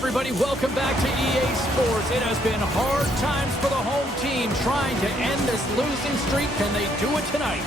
everybody, welcome back to EA Sports. It has been hard times for the home team trying to end this losing streak. Can they do it tonight?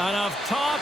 Enough talk.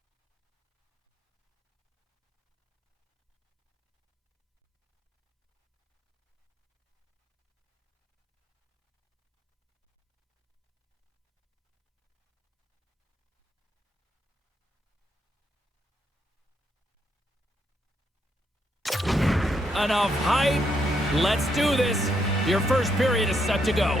Enough hype. Let's do this. Your first period is set to go.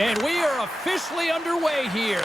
And we are officially underway here.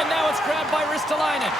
And now it's grabbed by Ristolainen.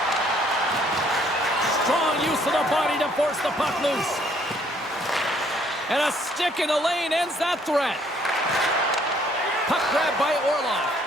Strong use of the body to force the puck loose. And a stick in the lane ends that threat. Puck grabbed by Orlov.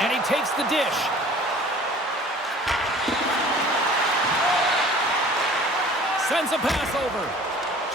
And he takes the dish. Sends a pass over.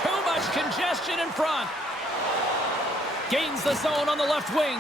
Too much congestion in front. Gains the zone on the left wing.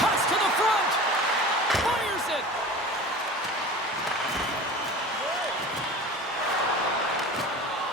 Cuts to the front. Fires it.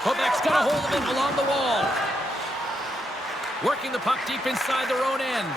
Quebec's got a hold of it along the wall. Working the puck deep inside their own end.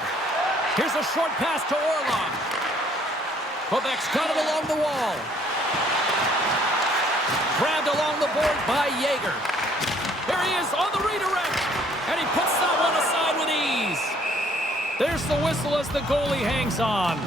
Here's a short pass to Orlov. Quebec's got it along the wall. Grabbed along the board by Jaeger. Here he is on the redirect. the whistle as the goalie hangs on.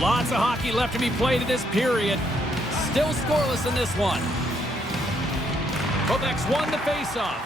Lots of hockey left to be played in this period. Still scoreless in this one. Quebec's won the faceoff.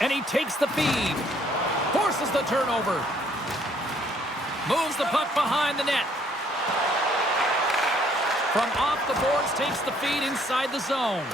And he takes the feed. Forces the turnover. Moves the puck behind the net. From off the boards, takes the feed inside the zone.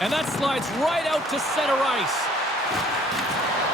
And that slides right out to center ice.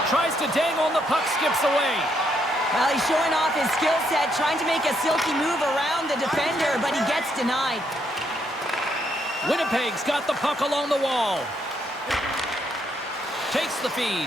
Tries to dangle and the puck skips away. Well, he's showing off his skill set, trying to make a silky move around the defender, but he gets denied. Winnipeg's got the puck along the wall. Takes the feed.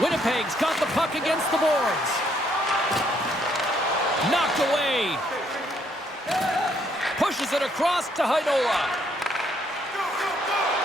Winnipeg's got the puck against the boards. Knocked away. Pushes it across to Heinola.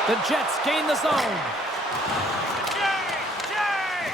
The Jets gain the zone.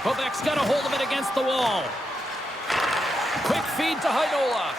Quebec's got a hold of it against the wall. Quick feed to Heinola.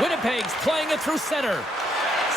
Winnipeg's playing it through center.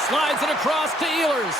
Slides it across to Ehlers.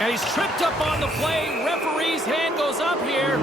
And he's tripped up on the play. Referee's hand goes up here.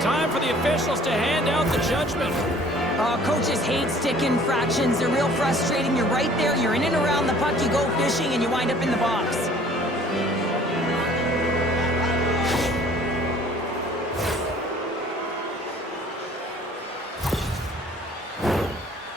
Time for the officials to hand out the judgment. Coaches hate stick infractions. They're real frustrating. You're right there. You're in and around the puck. You go fishing and you wind up in the box.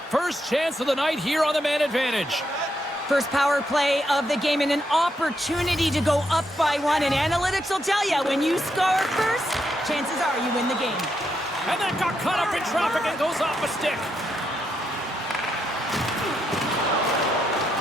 First chance of the night here on the man advantage. First power play of the game and an opportunity to go up by one. And analytics will tell you, when you score first, chances are you win the game. And that got caught up in traffic and goes off a stick.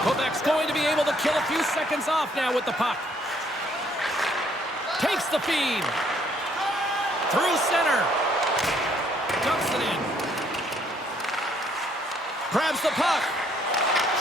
Quebec's going to be able to kill a few seconds off now with the puck. Takes the feed. Through center. Dumps it in. Grabs the puck.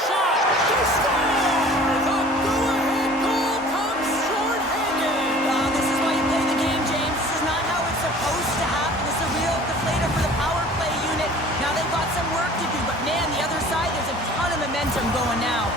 Shot. He scores! A go-ahead goal comes short-handed. This is why you play the game, James. This is not how it's supposed to happen. This is a real deflator for the power play unit. Now they've got some work to do, but man, the other side, there's a ton of momentum going now.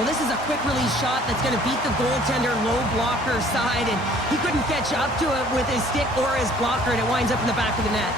Well, this is a quick release shot that's going to beat the goaltender low blocker side, and he couldn't catch up to it with his stick or his blocker, and it winds up in the back of the net.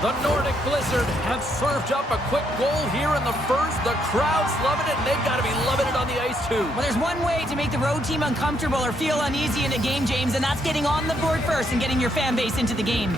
The Nordic Blizzard have served up a quick goal here in the first. The crowd's loving it, and they've got to be loving it on the ice, too. Well, there's one way to make the road team uncomfortable or feel uneasy in a game, James, and that's getting on the board first and getting your fan base into the game.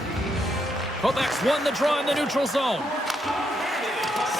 Quebec's won the draw in the neutral zone.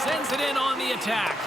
Sends it in on the attack.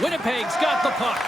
Winnipeg's got the puck.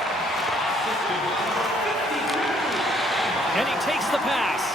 And he takes the pass.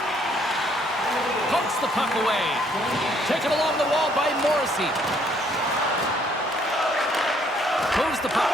Pokes the puck away. Taken along the wall by Morrissey. Moves the puck.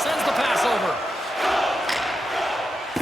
Sends the pass over.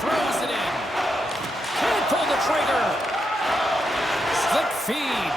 Throws it in. Can't pull the trigger. Slick feed.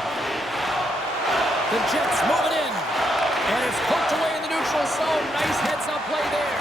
The Jets move it in. And it's poked away in the neutral zone. Nice heads-up play there.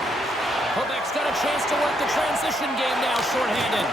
Quebec's got a chance to work the transition game now, shorthanded.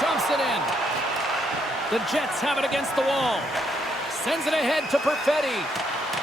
Dumps it in. The Jets have it against the wall. Sends it ahead to Perfetti.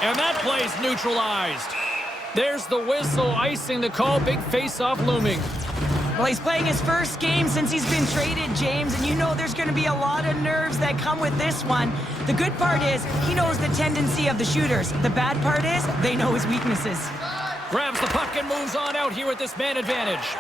And that play's neutralized. There's the whistle, icing the call. Big face-off looming. Well, he's playing his first game since he's been traded, James, and you know there's going to be a lot of nerves that come with this one. The good part is he knows the tendency of the shooters. The bad part is they know his weaknesses. Grabs the puck and moves on out here with this man advantage.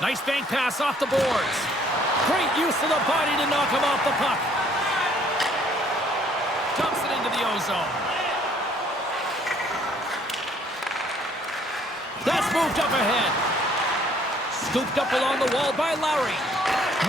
Nice bank pass off the boards. Great use of the body to knock him off the puck. Dumps it into the ozone. That's moved up ahead. Scooped up along the wall by Lowry.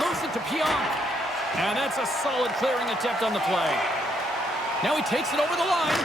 Moves it to Pionk. And that's a solid clearing attempt on the play. Now he takes it over the line.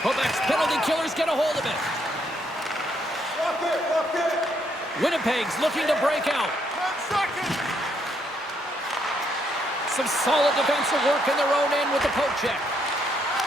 Quebec's penalty killers get a hold of it. Winnipeg's looking to break out. Some solid defensive work in their own end with the poke check.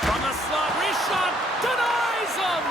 From the slot, wrist shot, denies him!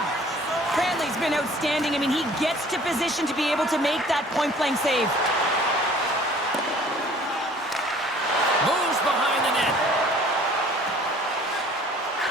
Cranley's been outstanding. I mean, he gets to position to be able to make that point-blank save. Moves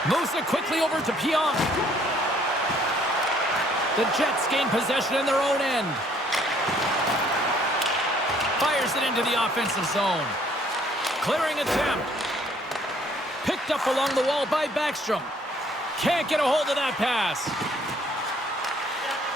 Moves it quickly over to Pionk. The Jets gain possession in their own end. Fires it into the offensive zone. Clearing attempt. Picked up along the wall by Backstrom. Can't get a hold of that pass.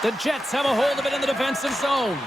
The Jets have a hold of it in the defensive zone.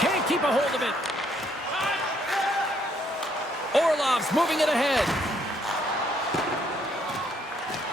Can't keep a hold of it. Orlov's moving it ahead.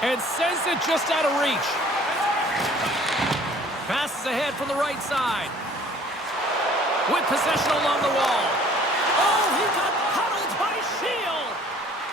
And sends it just out of reach. Passes ahead from the right side. With possession along the wall. Oh, he got huddled by Shield.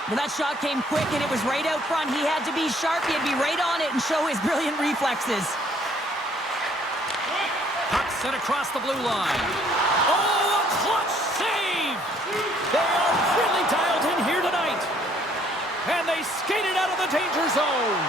Well, that shot came quick, and it was right out front. He had to be sharp. He had to be right on it and show his brilliant reflexes. Puck sent across the blue line. Oh, a clutch save! They are really dialed in here tonight. And they skated out of the danger zone.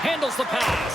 Handles the pass.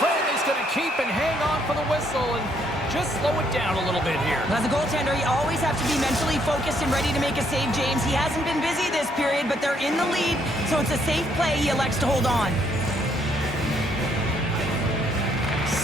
Crowley's going to keep and hang on for the whistle and just slow it down a little bit here. As a goaltender, you always have to be mentally focused and ready to make a save, James. He hasn't been busy this period, but they're in the lead, so it's a safe play. He elects to hold on.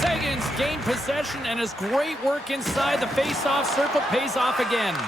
Sagan's gained possession, and his great work inside the face-off circle pays off again.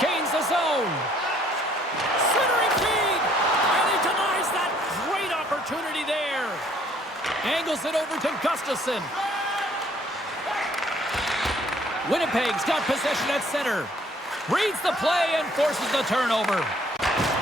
Gains the zone. Centering feed, and he denies that great opportunity there. Angles it over to Gustafsson. Winnipeg's got possession at center. Reads the play and forces the turnover.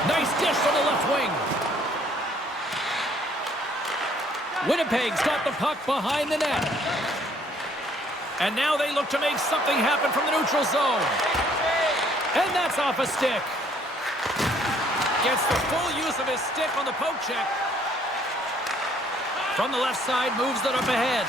Nice dish from the left wing. Winnipeg's got the puck behind the net. And now they look to make something happen from the neutral zone. And that's off a stick. Gets the full use of his stick on the poke check. From the left side, moves it up ahead.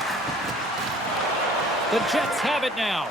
The Jets have it now.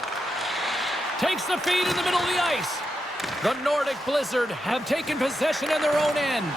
Takes the feed in the middle of the ice. The Nordic Blizzard have taken possession in their own end.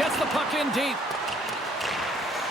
Gets the puck in deep.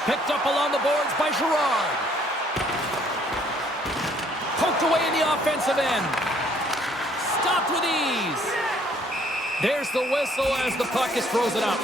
Picked up along the boards by Girard. Poked away in the offensive end. Stopped with ease. There's the whistle as the puck is frozen up.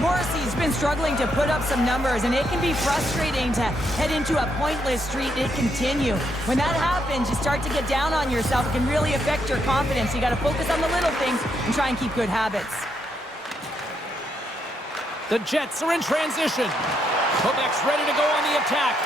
Morrissey's been struggling to put up some numbers, and it can be frustrating to head into a pointless streak and continue. When that happens, you start to get down on yourself. It can really affect your confidence. You got to focus on the little things and try and keep good habits. The Jets are in transition. Quebec's ready to go on the attack.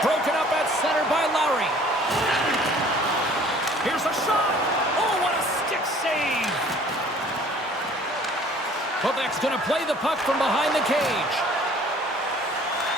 Broken up at center by Lowry. Here's a shot. Oh, what a stick save. Quebec's going to play the puck from behind the cage.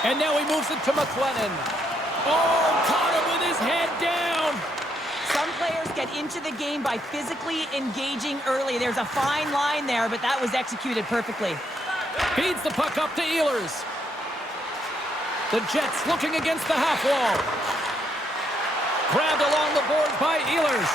And now he moves it to McLennan. Oh, caught him with his head down. Some players get into the game by physically engaging early. There's a fine line there, but that was executed perfectly. Feeds the puck up to Ehlers. The Jets looking against the half wall. Grabbed along the board by Ehlers.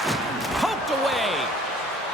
Poked away.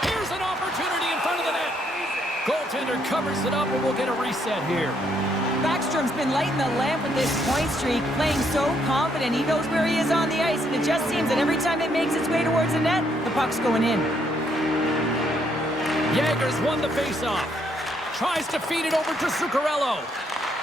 Here's an opportunity in front of the net. Goaltender covers it up, and we'll get a reset here. Backstrom's been lighting the lamp with this point streak, playing so confident. He knows where he is on the ice, and it just seems that every time it makes its way towards the net, the puck's going in. Jagger's won the faceoff. Tries to feed it over to Zuccarello.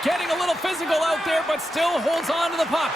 Getting a little physical out there, but still holds on to the puck.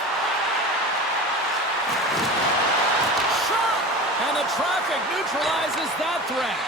Shot! And the traffic neutralizes that threat.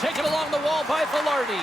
Taken along the wall by Velarde.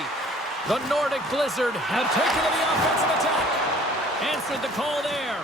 The Nordic Blizzard have taken to the offensive attack. Answered the call there.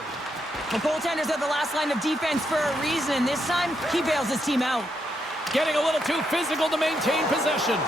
The goaltenders are the last line of defense for a reason. This time, he bails his team out. Getting a little too physical to maintain possession.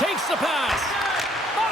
Takes the pass. My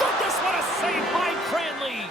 goodness, what a save by Cranley.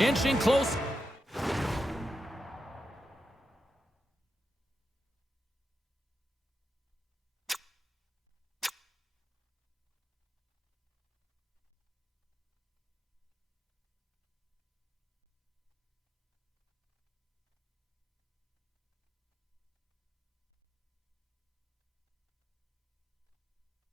Inching close.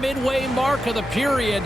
midway mark of the period.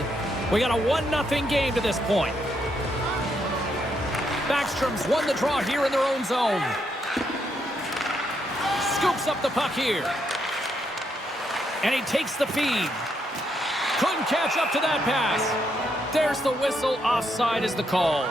We got a 1-0 game to this point. Backstrom's won the draw here in their own zone. Scoops up the puck here. And he takes the feed. Couldn't catch up to that pass. There's the whistle. Offside is the call.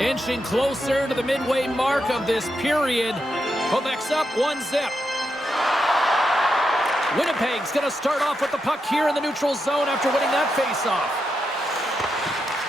Inching closer to the midway mark of this period. Quebec's up 1-0. Winnipeg's going to start off with the puck here in the neutral zone after winning that faceoff.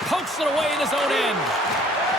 Pokes it away in his own end.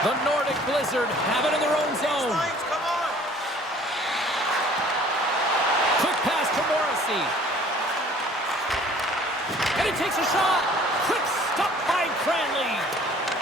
The Nordic Blizzard have it in their own zone. Quick pass to Morrissey. And he takes a shot. Quick stop by Cranley.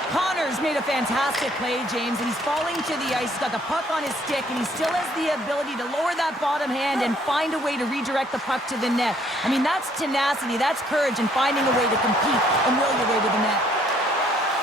Connor's made a fantastic play, James, and he's falling to the ice. He's got the puck on his stick, and he still has the ability to lower that bottom hand and find a way to redirect the puck to the net. I mean, that's tenacity, that's courage, and finding a way to compete and will your way to the net.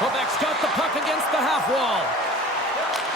Quebec's got the puck against the half wall.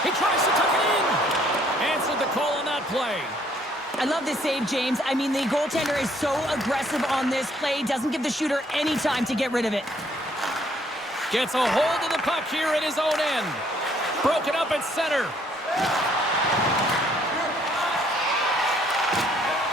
He tries to tuck it in. Answered the call on that play. I love this save, James. I mean, the goaltender is so aggressive on this play, doesn't give the shooter any time to get rid of it. Gets a hold of the puck here in his own end. Broken up at center.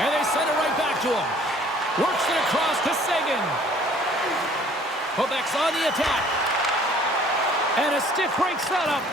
And they send it right back to him. Works it across to Saison. Quebec's on the attack. And a stiff breaks that up.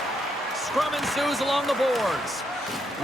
Scrum ensues along the boards.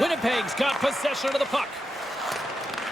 Winnipeg's got possession of the puck.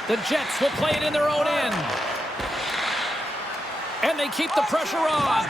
The Jets will play it in their own end. And they keep the pressure on.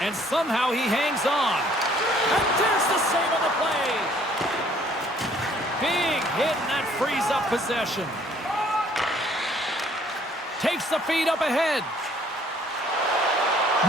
And somehow he hangs on. And there's the save on the play. Big hit, and that frees up possession. Takes the feed up ahead.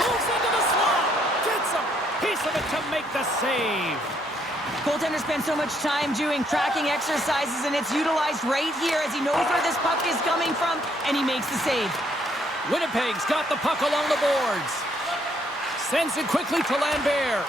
Moves into the slot. Gets a piece of it to make the save. Goaltender spends so much time doing tracking exercises, and it's utilized right here as he knows where this puck is coming from, and he makes the save. Winnipeg's got the puck along the boards. Sends it quickly to Lambert.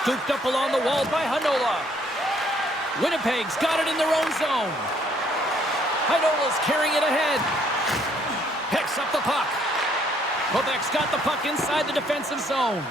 Scooped up along the wall by Hanola. Winnipeg's got it in their own zone. Hanola's carrying it ahead. Picks up the puck. Quebec's got the puck inside the defensive zone.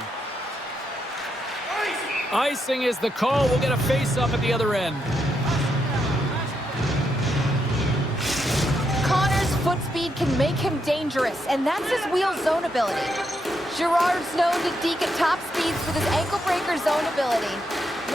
Icing is the call. We'll get a face-up at the other end. Connor's foot speed can make him dangerous, and that's his wheel zone ability. Girard's known to deke at top speeds with his ankle breaker zone ability.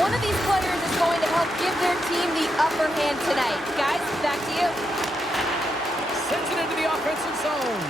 One of these players is going to help give their team the upper hand tonight. Guys, back to you. Sends it into the offensive zone.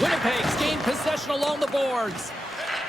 Winnipeg's gained possession along the boards.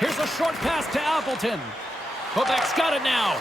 Here's a short pass to Appleton. Quebec's got it now.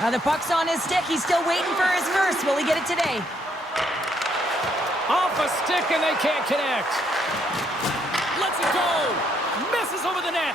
Now the puck's on his stick. He's still waiting for his first. Will he get it today? Off a stick, and they can't connect. Lets it go. Misses over the net.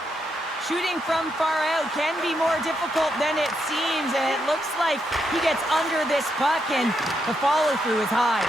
Shooting from far out can be more difficult than it seems, and it looks like he gets under this puck, and the follow-through is high.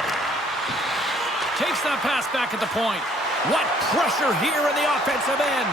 Takes that pass back at the point. What pressure here in the offensive end.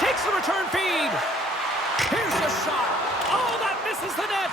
Takes the return feed. Here's the shot. Oh, that misses the net.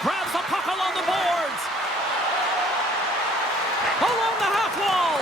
Grabs the puck along the boards. Along the half wall.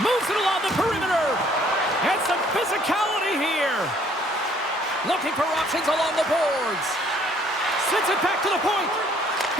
Moves it along the perimeter. And some physicality here. Looking for options along the boards. Sends it back to the point.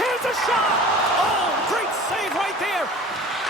Here's a shot. Oh, great save right there.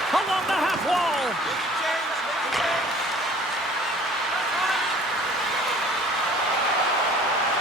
Along the half wall.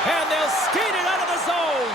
And they'll skate it out of the zone.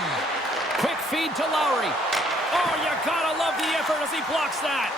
Quick feed to Lowry. Oh, you gotta love the effort as he blocks that.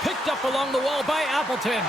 Picked up along the wall by Appleton.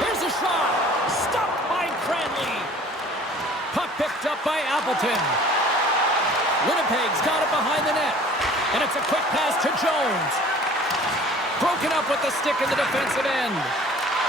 Here's a shot. Stopped by Cranley. Puck picked up by Appleton. Winnipeg's got it behind the net. And it's a quick pass to Jones. Broken up with the stick in the defensive end.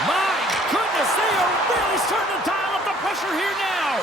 My goodness, they are really starting to dial up the pressure here now.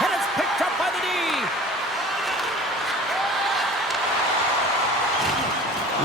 And it's picked up by the D.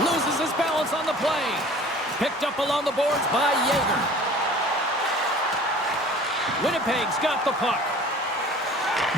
Loses his balance on the play. Picked up along the boards by Yeager. Winnipeg's got the puck.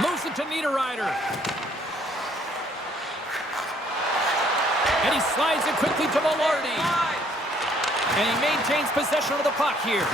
Moves it to Niederreiter. And he slides it quickly to Velarde. And he maintains possession of the puck here.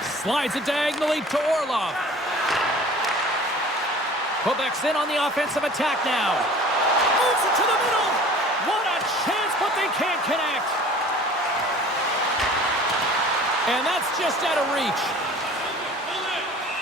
Slides it diagonally to Orlov. Quebec's in on the offensive attack now. Moves it to the middle. What a chance, but they can't connect. And that's just out of reach.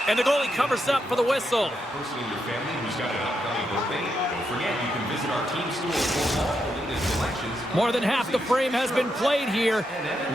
And the goalie covers up for the whistle. Person in your family who's got an upcoming birthday, don't forget you can visit our team store for all the latest selections. More than half the frame has been played here.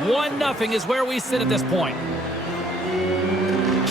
1-0 is where we sit at this point.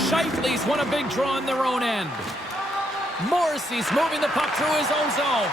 S.O.A.C.J's won a big draw in their own end. Morrissey's moving the puck through his own zone.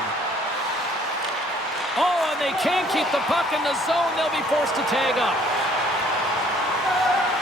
Oh, and they can't keep the puck in the zone. They'll be forced to tag up.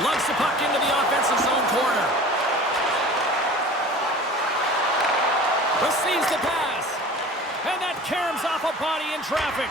Lugs the puck into the offensive zone corner. Receives the pass. And that caroms off a body in traffic.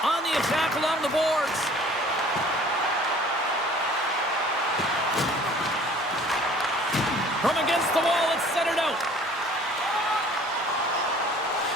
On the attack along the boards. From against the wall, it's centered out.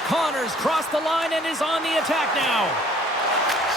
Connors crossed the line and is on the attack now.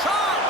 Shot!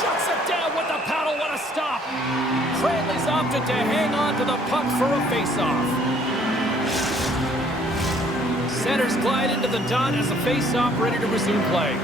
Shuts it down with the paddle. What a stop. Cranley's opted to hang on to the puck for a face-off. Centers glide into the dot as a face-off ready to resume play.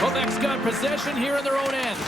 Quebec's got possession here in their own end.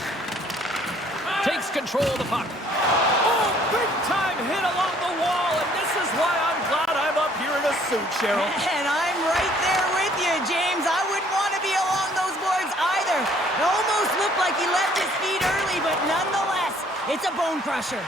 Takes control of the puck. Oh, big-time hit along the wall, and this is why I'm glad I'm up here in a suit, Cheryl. And I'm right there with you, James. I wouldn't want to be along those boards either. It almost looked like he left his feet early, but nonetheless, it's a bone crusher.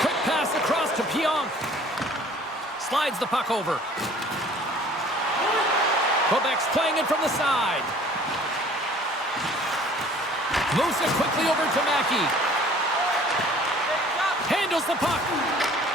Quick pass across to Pionk. Slides the puck over. Quebec's playing it from the side. Moves it quickly over to Mackey. Handles the puck.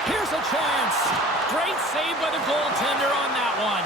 Here's a chance. Great save by the goaltender on that one.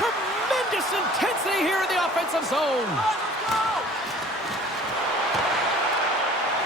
Tremendous intensity here in the offensive zone.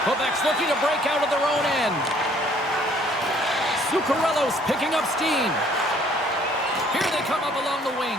Quebec's looking to break out of their own end. Zuccarello's picking up steam. Here they come up along the wing.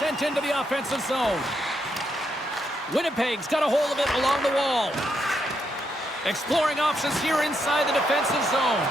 Sent into the offensive zone. Winnipeg's got a hold of it along the wall. Exploring options here inside the defensive zone.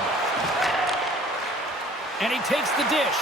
And he takes the dish.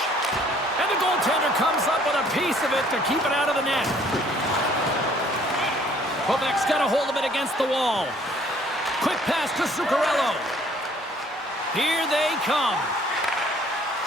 And the goaltender comes up with a piece of it to keep it out of the net. Quebec's got a hold of it against the wall. Quick pass to Zuccarello. Here they come.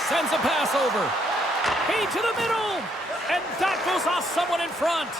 Sends a pass over. Feed to the middle. And that goes off someone in front.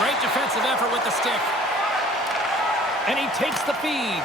Great defensive effort with the stick. And he takes the feed.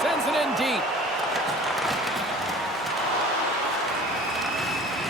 Sends it in deep.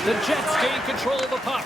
The Jets gain control of the puck.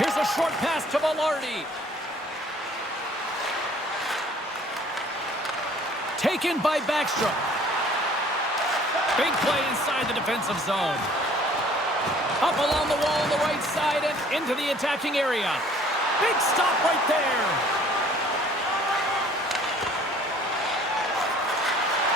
Here's a short pass to Velarde. Taken by Backstrom. Big play inside the defensive zone. Up along the wall on the right side and into the attacking area. Big stop right there.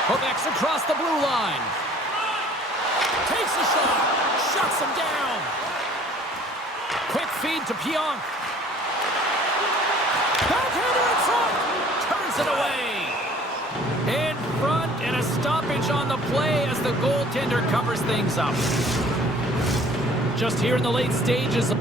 Quebec's across the blue line. Takes a shot. Shuts him down. Quick feed to Pionk. Backhander in front. Turns it away. In front and a stoppage on the play as the goaltender covers things up. Just here in the late stages.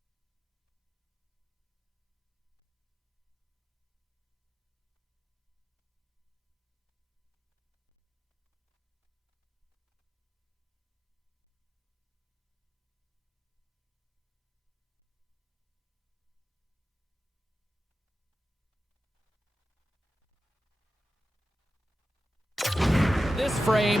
of this frame,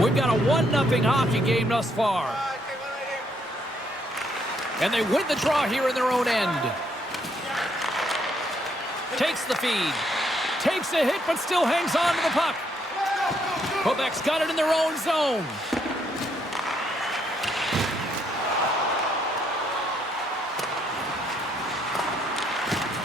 we've got a 1-0 hockey game thus far. And they win the draw here in their own end. Takes the feed. Takes a hit, but still hangs on to the puck. Quebec's got it in their own zone.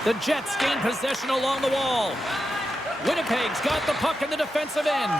The Jets gain possession along the wall. Winnipeg's got the puck in the defensive end.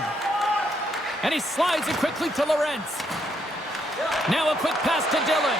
And he slides it quickly to Lorentz. Now a quick pass to Dillon.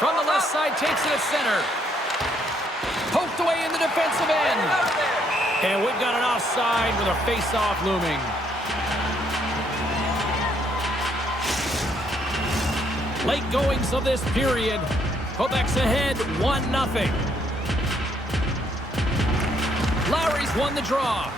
From the left side, takes it at center. Poked away in the defensive end. And we've got an offside with a face-off looming. Late goings of this period. Quebec's ahead 1-0. Lowry's won the draw.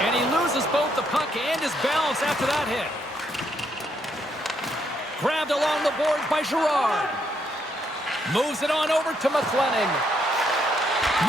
And he loses both the puck and his balance after that hit. Grabbed along the boards by Girard. Moves it on over to McLennan.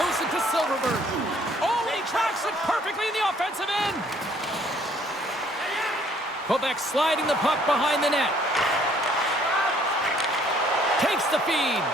Moves it to Silverberg. Oh, he tracks it perfectly in the offensive end. Quebec sliding the puck behind the net. Takes the feed.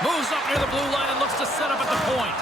Moves up near the blue line and looks to set up at the point.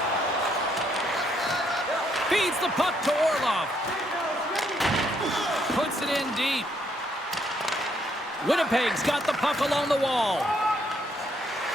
Feeds the puck to Orlov. Puts it in deep. Winnipeg's got the puck along the wall.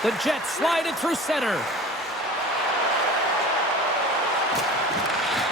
The Jets slide it through center.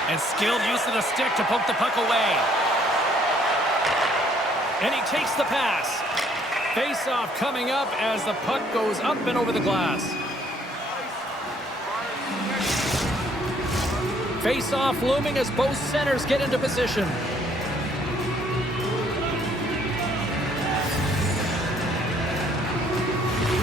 And skilled use of the stick to poke the puck away. And he takes the pass. Face-off coming up as the puck goes up and over the glass. Face-off looming as both centers get into position.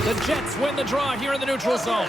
The Jets win the draw here in the neutral zone.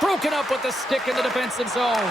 Broken up with the stick in the defensive zone.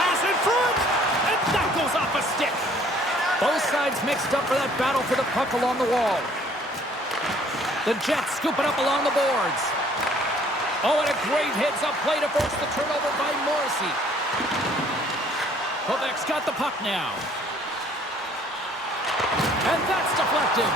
Pass in front, and that goes off a stick. Both sides mixed up for that battle for the puck along the wall. The Jets scoop it up along the boards. Oh, and a great heads-up play to force the turnover by Morrissey. Quebec's got the puck now. And that's deflected.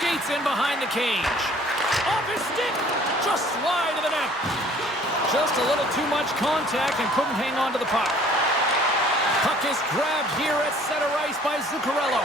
Skates in behind the cage. Off his stick. Just wide of the net. Just a little too much contact and couldn't hang on to the puck. Puck is grabbed here at center ice by Zuccarello.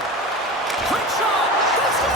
Quick shot. Let's go!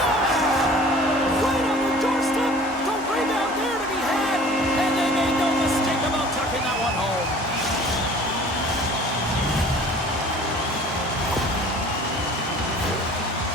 Right on the doorstep. The rebound there to be had. And they made no mistake about tucking that one home.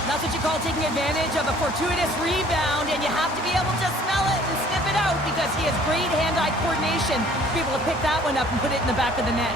That's what you call taking advantage of a fortuitous rebound, and you have to be able to smell it and sniff it out because he has great hand-eye coordination to be able to pick that one up and put it in the back of the net.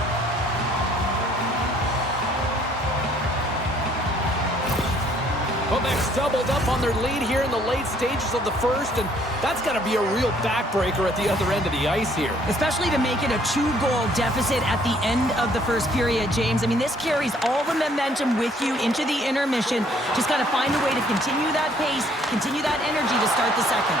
Quebec's doubled up on their lead here in the late stages of the first, and that's got to be a real backbreaker at the other end of the ice here. Especially to make it a 2-goal deficit at the end of the first period, James. I mean, this carries all the momentum with you into the intermission. Just got to find a way to continue that pace, continue that energy to start the second.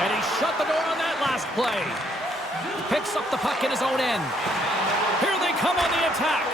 And he shut the door on that last play. Picks up the puck in his own end. Here they come on the attack.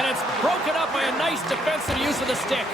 And it's broken up by a nice defensive use of the stick.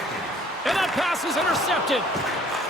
And that pass is intercepted.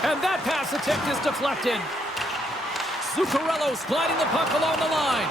And that pass attempt is deflected. Zuccarello sliding the puck along the line.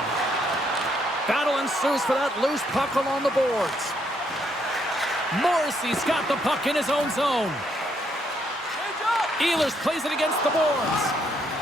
Battle ensues for that loose puck along the boards. Morrissey's got the puck in his own zone. Ehlers plays it against the boards.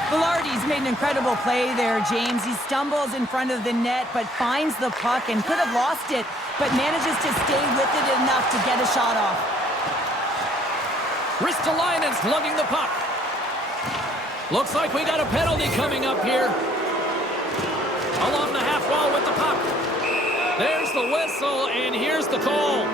Velarde's made an incredible play there, James. He stumbles in front of the net, but finds the puck and could have lost it, but manages to stay with it enough to get a shot off. Ristolainen's lugging the puck. Looks like we got a penalty coming up here. Along the half wall with the puck. There's the whistle, and here's the call.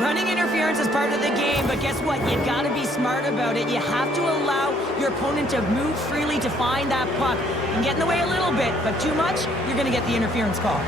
Running interference is part of the game, but guess what? You got to be smart about it. You have to allow your opponent to move freely to find that puck. You can get in the way a little bit, but too much, you're going to get the interference call.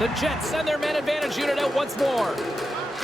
The Jets send their man advantage unit out once more.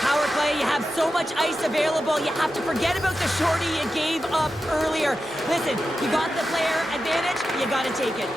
Power play, you have so so much ice available. You have to forget about the shorty you gave up earlier. Listen, you got the player advantage, you got to take it.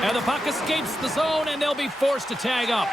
And the puck escapes the zone, and they'll be forced to tag up.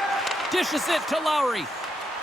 Dishes it to Lowry.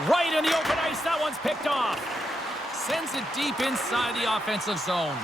Right in the open ice, that one's picked off. Sends it deep inside the offensive zone.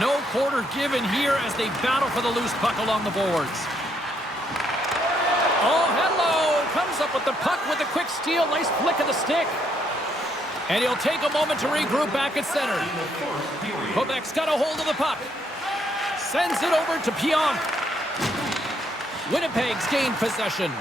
No quarter given here as they battle for the loose puck along the boards. Oh, hello! Comes up with the puck with a quick steal. Nice flick of the stick. And he'll take a moment to regroup back at center. Quebec's got a hold of the puck. Sends it over to Pionk. Winnipeg's gained possession.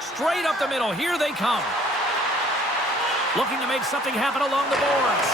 Straight up the middle. Here they come. Looking to make something happen along the boards.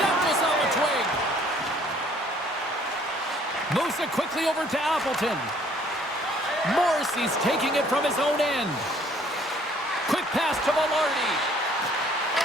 That was off a twig. Moves it quickly over to Appleton. Morrissey's taking it from his own end. Quick pass to Velarde.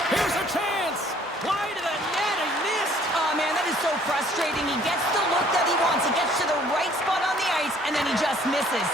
Here's a chance. Wide of the net and missed. Oh, man, that is so frustrating. He gets the look that he wants. He gets to the right spot on the ice, and then he just misses.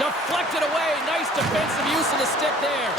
Deflected away. Nice defensive use of the stick there.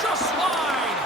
Just wide.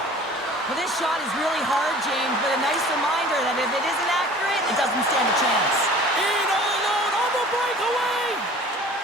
Well, this shot is really hard, James, but a nice reminder that if it isn't accurate, it doesn't stand a chance. In alone on the breakaway.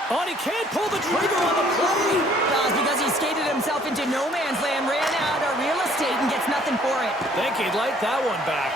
Oh, and he can't pull the trigger on the play. Well, it's because he skated himself into no man's land, ran out of real estate, and gets nothing for it. Think he'd like that one back.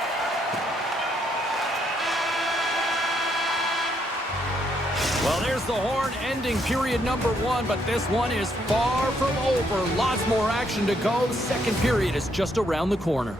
Well, there's the horn ending period number 1, but this one is far from over. Lots more action to go. Second period is just around the corner.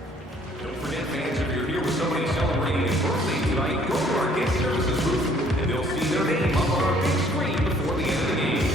Don't forget, fans, if you're here with somebody celebrating a birthday tonight, go to our guest services booth, and they'll see their name up on our big screen before the end of the game.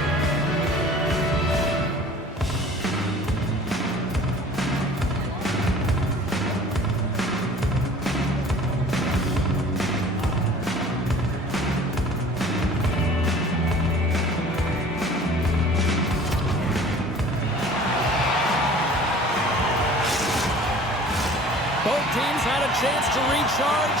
Both teams had a chance to recharge,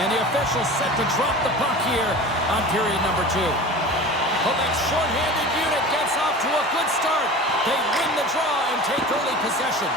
and the official set to drop the puck here on period number 2. Quebec's shorthanded unit gets off to a good start. They win the draw and take early possession.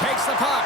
Takes the puck.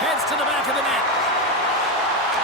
Heads to the back of the net.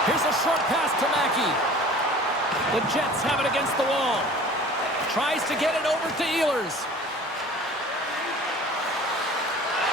Here's a short pass to Mackey. The Jets have it against the wall. Tries to get it over to Ehlers.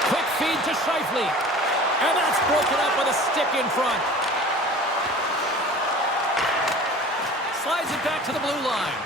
Quick feed to S.O.A.C.J.V. And that's broken up with a stick in front. Slides it back to the blue line.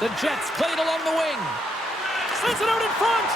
The Jets play it along the wing. Sends it out in front.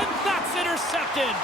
And that's intercepted.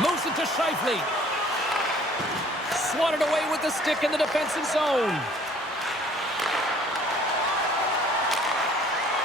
Moves it to S.O.A.C.J.V. Swatted away with the stick in the defensive zone.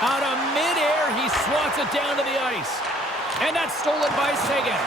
Out of midair, he swats it down to the ice. And that's stolen by Saison.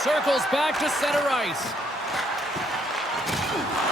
Circles back to center ice.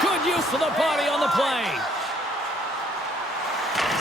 Good use of the body on the play.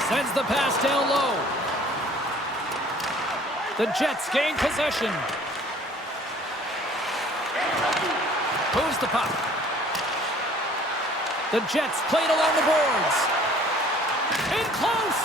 Sends the pass down low. The Jets gain possession. Moves the puck. The Jets played along the boards. In close.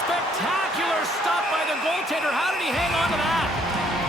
Spectacular stop by the goaltender. How did he hang on to that?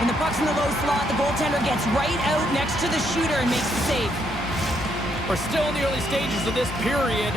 When the puck's in the low slot, the goaltender gets right out next to the shooter and makes the save. We're still in the early stages of this period,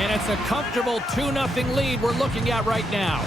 and it's a comfortable 2-0 lead we're looking at right now.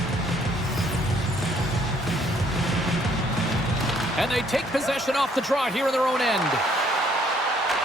And they take possession off the draw here in their own end.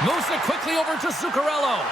Moves it quickly over to Zuccarello.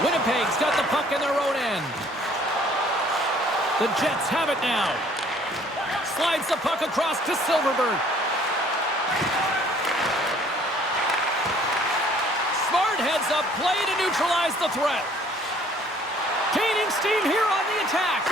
Winnipeg's got the puck in their own end. The Jets have it now. Slides the puck across to Silverberg. Smart heads up play to neutralize the threat. Gaining steam here on the attack.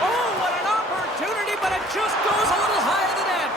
Oh, what an opportunity, but it just goes a little higher than that.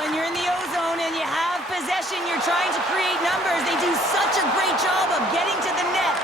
When you're in the O-zone and you have possession, you're trying to create numbers. They do such a great job of getting to the net.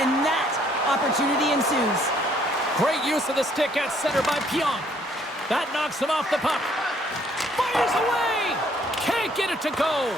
And that opportunity ensues. Great use of the stick at center by Pionk. That knocks him off the puck. Fires away! Can't get it to go.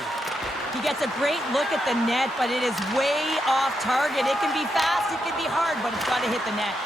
He gets a great look at the net, but it is way off target. It can be fast, it can be hard, but it's got to hit the net.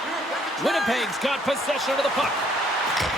Winnipeg's got possession of the puck.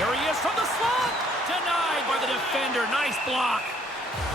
Here he is from the slot. Denied by the defender. Nice block.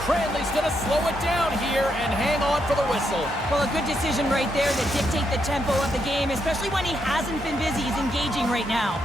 Cranley's going to slow it down here and hang on for the whistle. Well, a good decision right there to dictate the tempo of the game, especially when he hasn't been busy. He's engaging right now.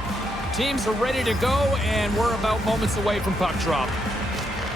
Teams are ready to go, and we're about moments away from puck drop.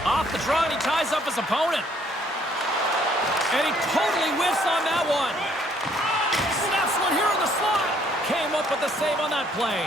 Off the draw, and he ties up his opponent. And he totally whiffs on that one. Snaps one here in the slot. Came up with the save on that play.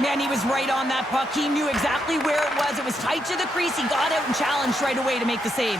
Man, he was right on that puck. He knew exactly where it was. It was tight to the crease. He got out and challenged right away to make the save.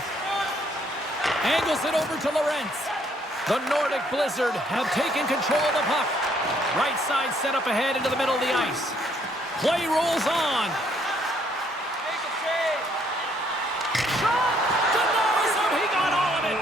Angles it over to Lorentz. The Nordic Blizzard have taken control of the puck. Right side set up ahead into the middle of the ice. Play rolls on. Make a save. Shot! Denies him! He got all of it!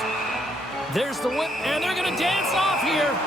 There's the whip, and they're going to dance off here.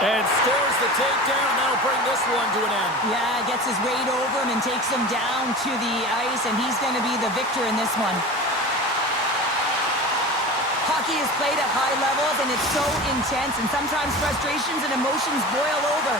And scores the takedown. That'll bring this one to an end. Yeah, gets his weight over him and takes him down to the ice, and he's going to be the victor in this one. Hockey is played at high levels, and it's so intense, and sometimes frustrations and emotions boil over.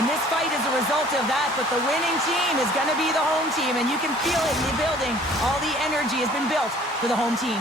And this fight is a result of that, but the winning team is going to be the home team, and you can feel it in the building. All the energy has been built for the home team.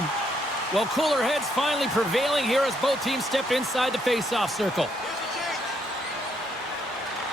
Well, cooler heads finally prevailing here as both teams step inside the face-off circle.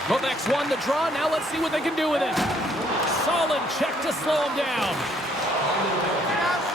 Quebec's won the draw. Now let's see what they can do with it. Solid check to slow him down.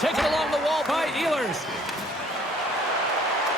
Taken along the wall by Ehlers.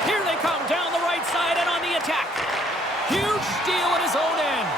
Here they come down the right side and on the attack. Huge steal at his own end.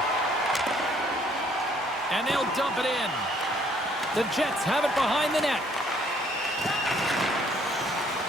And they'll dump it in. The Jets have it behind the net.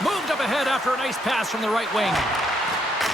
Moved up ahead after a nice pass from the right wing.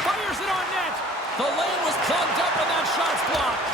Fires it on net. The lane was plugged up and that shot's blocked.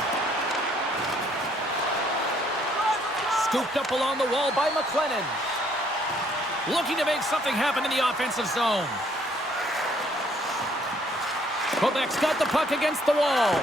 Scooped up along the wall by McLennan. Looking to make something happen in the offensive zone. Quebec's got the puck against the wall.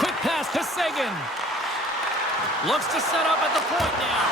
Quick pass to Saison. Looks to set up at the point now.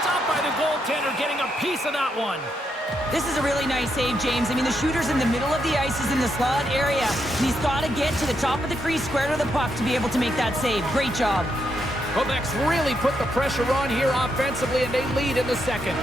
Stopped by the goaltender, getting a piece of that one. This is a really nice save, James. I mean, the shooter's in the middle of the ice, is in the slot area. And he's got to get to the top of the crease, square to the puck to be able to make that save. Great job. Quebec's really put the pressure on here offensively, and they lead in the second.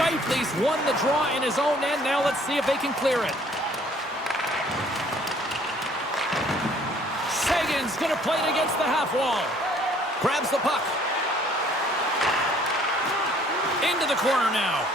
S.O.A.C.J's won the draw in his own end. Now let's see if they can clear it. Sagan's going to play it against the half wall. Grabs the puck. Into the corner now.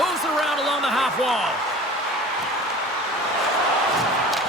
Moves it around along the half wall.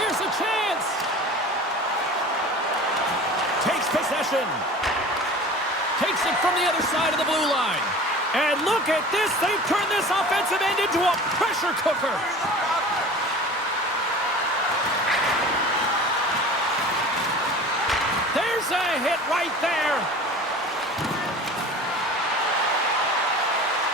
Here's a chance. Takes possession. Takes it from the other side of the blue line. And look at this. They've turned this offensive end into a pressure cooker. There's a hit right there.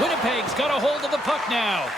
Winnipeg's got a hold of the puck now.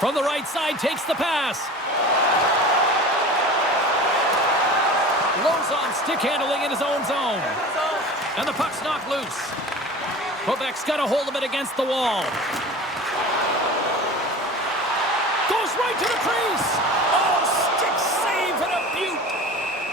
From the right side, takes the pass. Saison stick handling in his own zone. And the puck's knocked loose. Quebec's got a hold of it against the wall. Goes right to the crease. Oh, stick save and a beaut.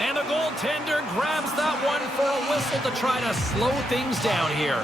And the goaltender grabs that one for a whistle to try to slow things down here.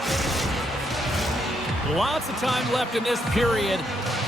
Lots of time left in this period.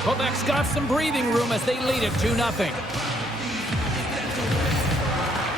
Quebec's got some breathing room as they lead it 2-0.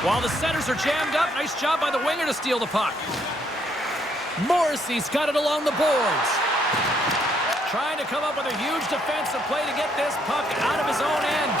While the centers are jammed up, nice job by the winger to steal the puck. Morrissey's got it along the boards. Trying to come up with a huge defensive play to get this puck out of his own end.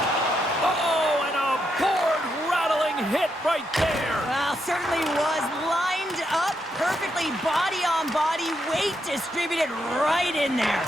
Oh, and a board-rattling hit right there. Well, certainly was lined up perfectly, body on body, weight distributed right in there.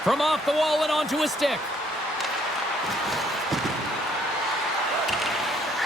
From off the wall and onto a stick.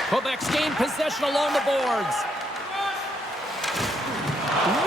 Quebec's gained possession along the boards.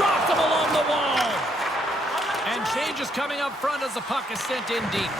Rocked him along the wall. And changes coming up front as the puck is sent in deep.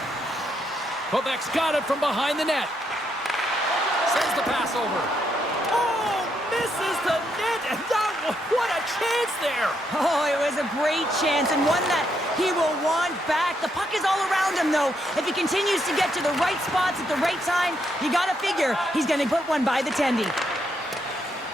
Quebec's got it from behind the net. Sends the pass over. Oh, misses the net. And what a chance there. Oh, it was a great chance and one that he will want back. The puck is all around him, though. If he continues to get to the right spots at the right time, you got to figure he's going to put one by the tendy.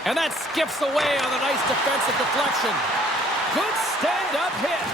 And that skips away on a nice defensive deflection. Good stand-up hit.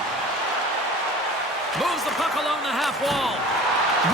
Moves the puck along the half wall.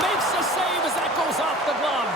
Makes a save as that goes off the glove.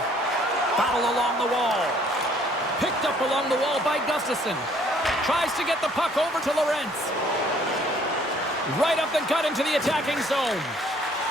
Battle along the wall. Picked up along the wall by Gustafsson. Tries to get the puck over to Lorentz. Right up the gut into the attacking zone.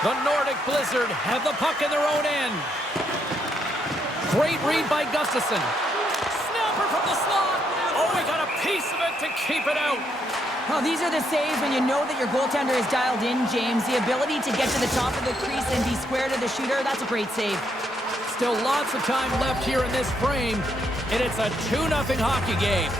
The Nordic Blizzard have the puck in their own end. Great read by Gustafsson. Snapper from the slot. Oh, he got a piece of it to keep it out. Oh, these are the saves when you know that your goaltender is dialed in, James. The ability to get to the top of the crease and be square to the shooter, that's a great save. Still lots of time left here in this frame, and it's a 2-0 hockey game.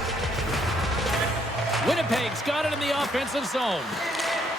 Winnipeg's got it in the offensive zone.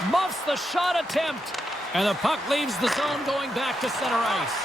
Muffs the shot attempt, and the puck leaves the zone going back to center ice.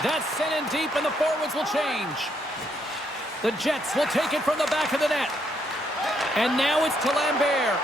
That's sent in deep, and the forwards will change. The Jets will take it from the back of the net. And now it's to Lambert.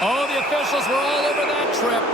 Oh, the officials were all over that trip.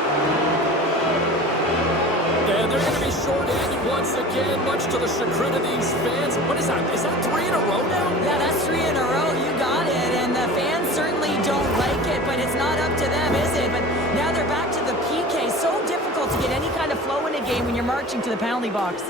And they're going to be short-handed once again, much to the chagrin of these fans. What is that? Is that 3 in a row now? Yeah, that's 3 in a row. You got it. And the fans certainly don't like it, but it's not up to them, is it? But now they're back to the PK. So difficult to get any kind of flow in a game when you're marching to the penalty box.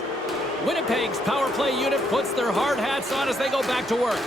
Winnipeg's power play unit puts their hard hats on as they go back to work.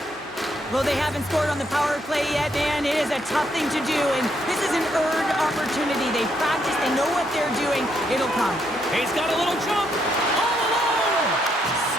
Well, they haven't scored on the power play yet, man. It is a tough thing to do, and this is an earned opportunity. They practice, they know what they're doing. It'll come. He's got a little jump. All alone.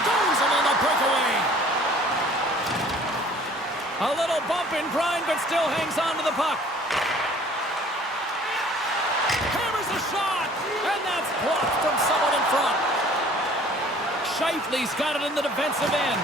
Stones him on the breakaway. A little bump and grind, but still hangs on to the puck. Hammers a shot, and that's blocked from someone in front. S.O.A.C.J.V's got it in the defensive end.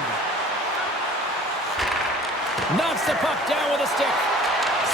Knocks the puck down with a stick.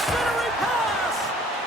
Centering pass.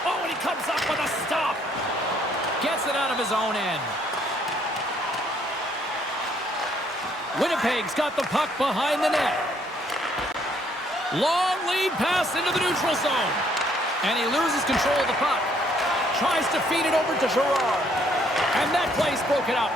Oh, and he comes up with a stop. Gets it out of his own end. Winnipeg's got the puck behind the net. Long lead pass into the neutral zone. And he loses control of the puck. Tries to feed it over to Girard. And that play's broken up.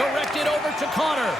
Directed over to Connor.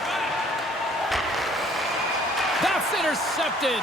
That's intercepted.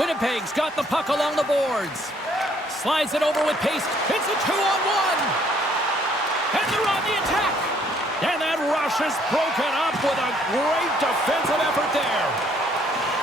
Winnipeg's got the puck along the boards. Slides it over with pace. It's a 2-on-1. And they're on the attack. And that rush is broken up with a great defensive effort there.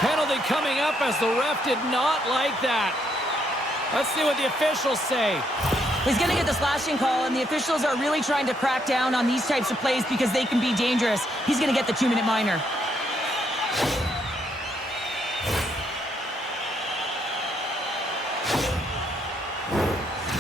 Penalty coming up as the ref did not like that. Let's see what the officials say. He's going to get the slashing call, and the officials are really trying to crack down on these types of plays because they can be dangerous. He's going to get the 2-minute minor.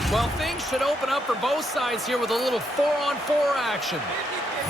Well, things should open up for both sides here with a little 4-on-4 action.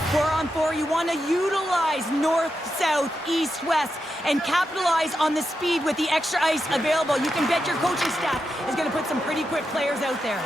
4-on-4, you want to utilize north, south, east, west, and capitalize on the speed with the extra ice available. You can bet your coaching staff is going to put some pretty quick players out there.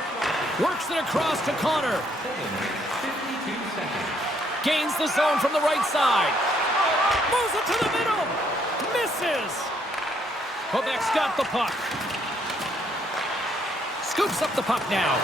Works it across to Connor. Gains the zone from the right side. Moves it to the middle. Misses. Quebec's got the puck. Scoops up the puck now.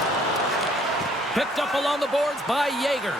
Picked up along the boards by Jaeger.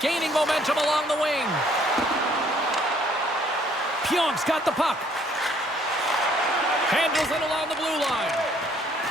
Gaining momentum along the wing. Pionk's got the puck. Handles it along the blue line.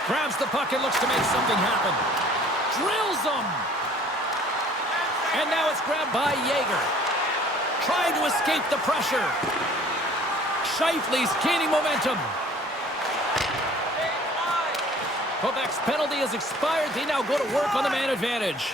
Grabs the puck and looks to make something happen. Drills him. And now it's grabbed by Jaeger. Trying to escape the pressure. S.O.A.C.J's gaining momentum. Quebec's penalty has expired. They now go to work on the man advantage.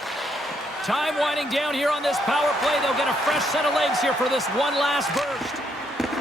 Time winding down here on this power play. They'll get a fresh set of legs here for this one last burst.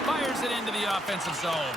Fires it into the offensive zone.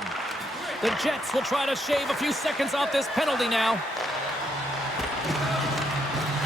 The Jets will try to shave a few seconds off this penalty now.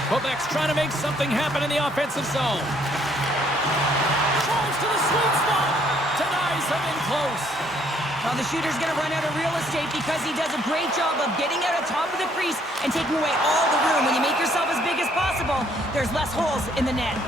Quebec's trying to make something happen in the offensive zone. Tries to the sweet spot. Denies him in close. Well, the shooter's going to run out of real estate because he does a great job of getting out of top of the crease and taking away all the room. When you make yourself as big as possible, there's less holes in the net.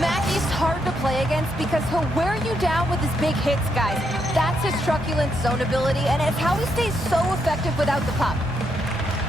Mackey's hard to play against because he'll wear you down with his big hits, guys. That's his truculent zone ability, and it's how he stays so effective without the puck.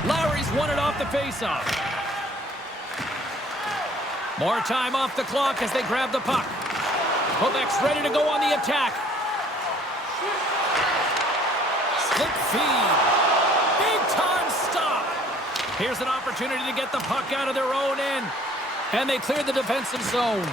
Lowry's won it off the faceoff. More time off the clock as they grab the puck. Quebec's ready to go on the attack. Slip feed. Big time stop. Here's an opportunity to get the puck out of their own end. And they clear the defensive zone.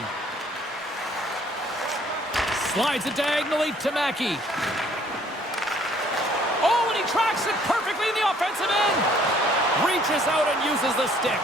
Slides it diagonally to Mackey. Oh, and he tracks it perfectly in the offensive end. Reaches out and uses the stick.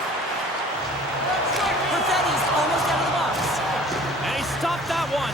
Perfetti's almost out of the box. And he stopped that one.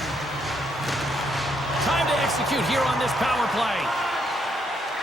Time to execute here on this power play.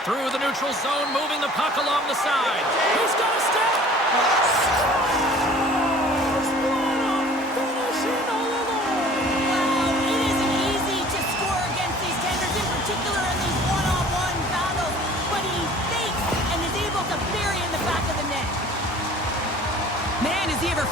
Through the neutral zone, moving the puck along the side. He's got a stick.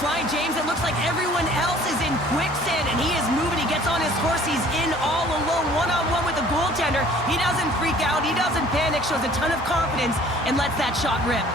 Flying James, it looks like everyone else is in quicksand, and he is moving. He gets on his horse. He's in all alone, one-on-one with the goaltender. He doesn't freak out. He doesn't panic. Shows a ton of confidence and lets that shot rip.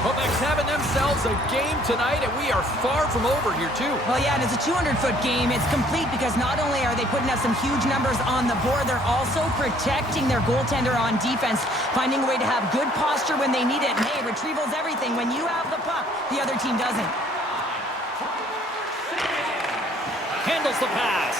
Quebec's having themselves a game tonight, and we are far from over here, too. Well, yeah, and it's a 200-foot game. It's complete because not only are they putting up some huge numbers on the board, they're also protecting their goaltender on defense, finding a way to have good posture when they need it. And, hey, retrieval's everything. When you have the puck, the other team doesn't. handles the pass.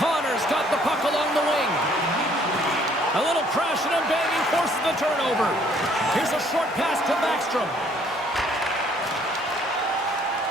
Connor's got the puck along the wing. A little crashing and banging forces the turnover. Here's a short pass to Backstrom.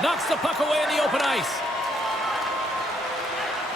Knocks the puck away in the open ice.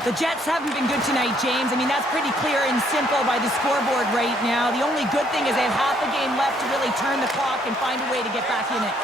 The Jets haven't been good tonight, James. I mean, that's pretty clear and simple by the scoreboard right now. The only good thing is they have half a game left to really turn the clock and find a way to get back in it.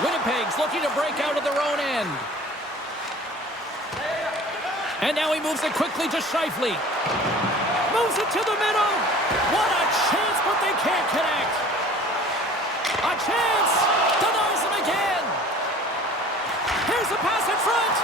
Winnipeg's looking to break out of their own end. And now he moves it quickly to Scheifele. Moves it to the middle. What a chance, but they can't connect. A chance. Denies him again. Here's a pass in front.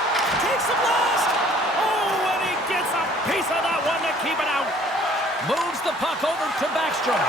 Takes the blast. Oh, and he gets a piece of that one to keep it out. Moves the puck over to Backstrom.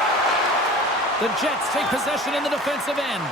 The Jets take possession in the defensive end.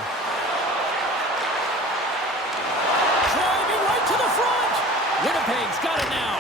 Driving right to the front. Winnipeg's got it now.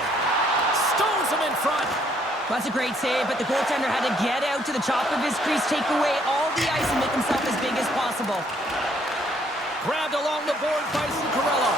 Stones him in front. That's a great save, but the goaltender had to get out to the top of his crease, take away all the ice, and make himself as big as possible. Grabbed along the board by Zuccarello.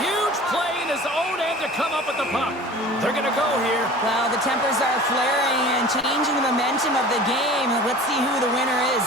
Huge play in his own end to come up with the puck. They're going to go here. Well, the tempers are flaring and changing the momentum of the game. Let's see who the winner is.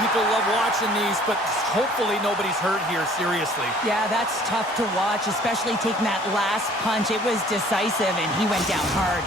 People love watching these, but hopefully nobody's hurt here, seriously. Yeah, that's tough to watch, especially taking that last punch. It was decisive, and he went down hard.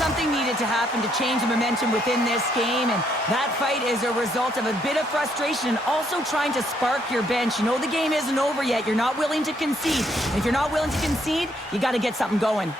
Something needed to happen to change the momentum within this game, and that fight is a result of a bit of frustration and also trying to spark your bench. You know the game isn't over yet. You're not willing to concede. And if you're not willing to concede, you got to get something going.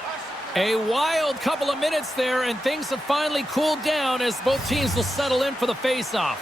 A wild couple of minutes there, and things have finally cooled down as both teams will settle in for the face-off.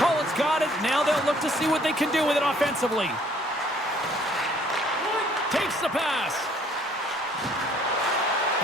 Cullen's got it. Now they'll look to see what they can do with it offensively. Takes the pass.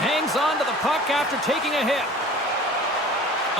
Hangs on to the puck after taking a hit.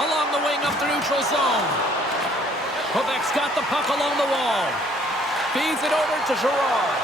Along the wing up the neutral zone. Quebec's got the puck along the wall. Feeds it over to Girard.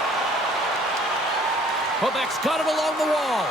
Quebec's got it along the wall.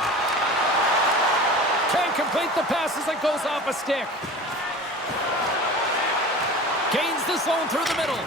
Can't complete the pass as it goes off a stick. Gains the zone through the middle.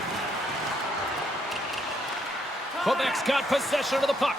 Quebec's got possession of the puck.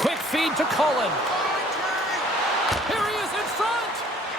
Quick feed to Cullen. Here he is in front.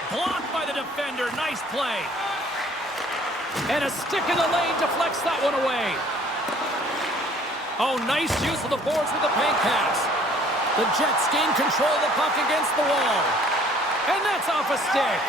Blocked by the defender. Nice play. And a stick in the lane deflects that one away. Oh, nice use of the boards with the paint pass. The Jets gain control of the puck against the wall. And that's off a stick.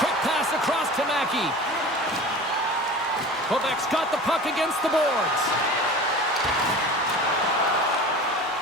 Quick pass across to Mackey. Quebec's got the puck against the boards.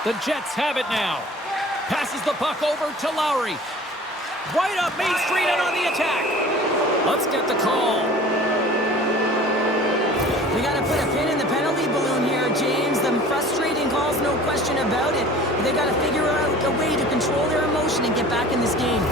The Jets have it now. Passes the puck over to Lowry. Right up Main Street and on the attack. Let's get the call. We got to put a pin in the penalty balloon here, James. The frustrating calls, no question about it. But they got to figure out a way to control their emotion and get back in this game.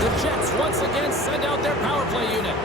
The Jets once again send out their power play unit.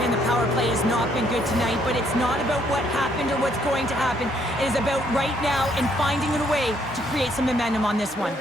And the power play has not been good tonight, but it's not about what happened or what's going to happen. It is about right now and finding a way to create some momentum on this one.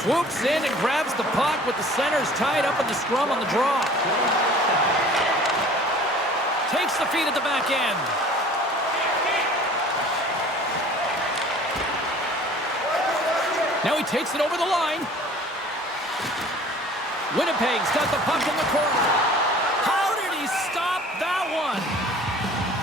Swoops in and grabs the puck with the centers tied up in the scrum on the draw. Takes the feed at the back end. Now he takes it over the line. Winnipeg's got the puck in the corner. How did he stop that one?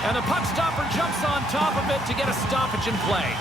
And the puck stopper jumps on top of it to get a stoppage in play.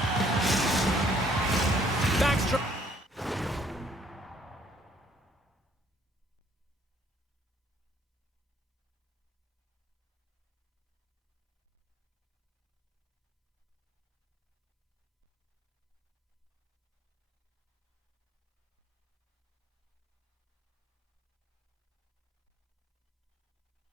Backstrom.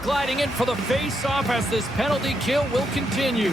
Nordiques gliding in for the face-off as this penalty kill will continue.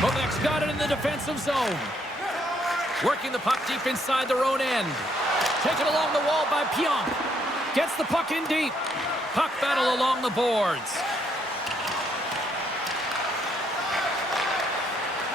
Quebec's got it in the defensive zone. Working the puck deep inside their own end. Taken along the wall by Pionk. Gets the puck in deep. Puck battle along the boards.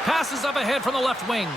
Passes up ahead from the left wing.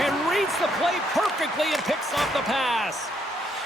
And reads the play perfectly and picks off the pass.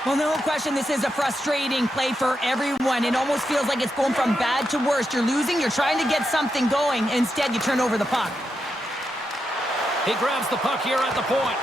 Well, no question, this is a frustrating play for everyone. It almost feels like it's going from bad to worse. You're losing, you're trying to get something going. Instead, you turn over the puck. He grabs the puck here at the point.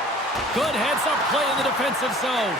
Good heads-up play in the defensive zone.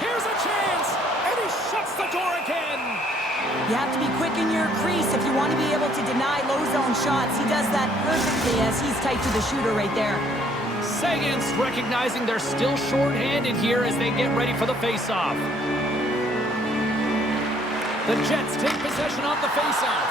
Here's a chance, and he shuts the door again. You have to be quick in your crease if you want to be able to deny low-zone shots. He does that perfectly as he's tight to the shooter right there. Sagan's recognizing they're still short-handed here as they get ready for the face-off. The Jets take possession off the face-off.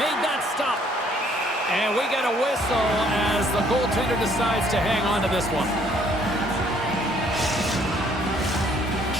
Made that stop. And we get a whistle as the goaltender decides to hang on to this one.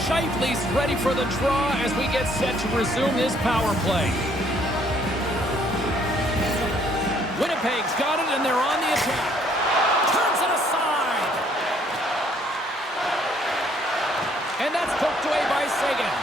S.O.A.C.J's ready for the draw as we get set to resume this power play. Winnipeg's got it and they're on the attack. Turns it aside. And that's poked away by Sagan.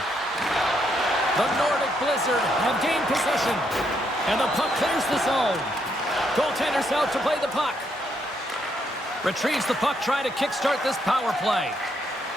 The Nordic Blizzard have gained possession. And the puck clears the zone. Goaltender's out to play the puck. Retrieves the puck, trying to kickstart this power play.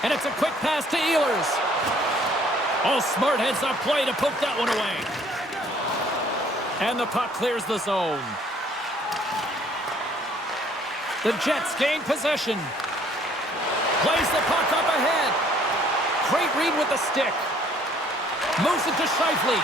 And it's a quick pass to Ehlers. Oh, smart heads-up play to poke that one away. And the puck clears the zone. The Jets gain possession. Plays the puck up ahead. Great read with the stick. Moves it to S.O.A.C.J.V.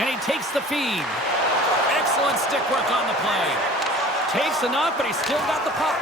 And he takes the feed. Excellent stick work on the play. Takes a knock, but he's still got the puck.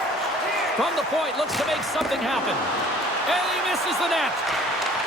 From the point, looks to make something happen. And he misses the net.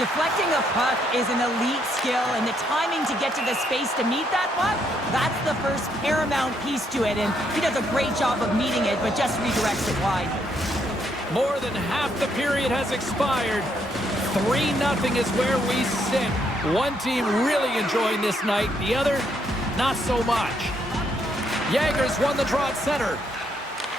Deflecting a puck is an elite skill, and the timing to get to the space to meet that puck, that's the first paramount piece to it, and he does a great job of meeting it, but just redirects it wide. More than half the period has expired. 3-0 is where we sit. One team really enjoying this night, the other, not so much. Jager's won the draw at center.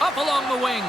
Up along the wing.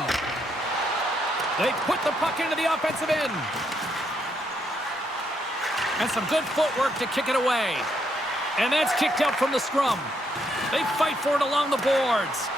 They put the puck into the offensive end. And some good footwork to kick it away. And that's kicked out from the scrum. They fight for it along the boards.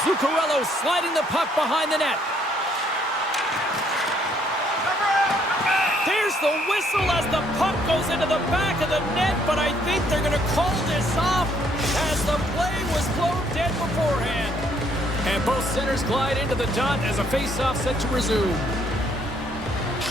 Zuccarello sliding the puck behind the net. There's the whistle as the puck goes into the back of the net, but I think they're going to call this off as the play was blown dead beforehand. And both centers glide into the dot as a face-off set to resume.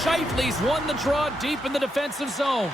S.O.A.C.J's won the draw deep in the defensive zone.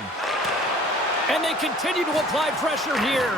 And they continue to apply pressure here.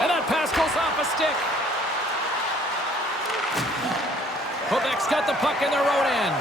And that pass goes off a stick. Quebec's got the puck in their own end.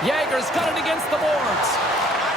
Jager's got it against the boards.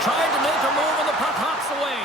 Trying to make a move and the puck hops away.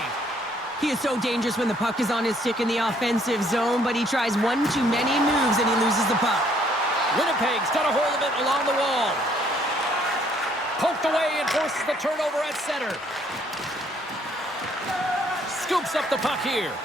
He is so dangerous when the puck is on his stick in the offensive zone, but he tries one too many moves and he loses the puck. Winnipeg's got a hold of it along the wall. Poked away and forces the turnover at center. Scoops up the puck here.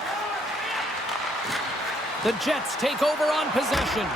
The Jets take over on possession.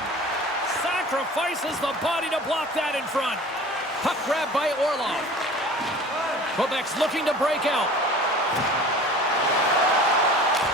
Sacrifices the body to block that in front. Puck grabbed by Orlov. Quebec's looking to break out.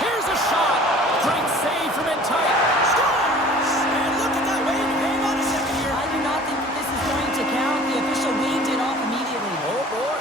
Here's a shot. Great save from in tight. Scores! And look at that. Wait, hang on a second here. I do not think that this is going to count. The official waved it off immediately. Oh, boy.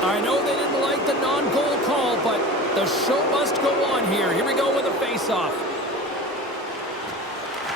I know they didn't like the non-goal call, but the show must go on here. Here we go with a face-off.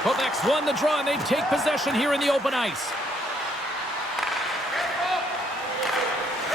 Quebec's won the draw, and they take possession here in the open ice.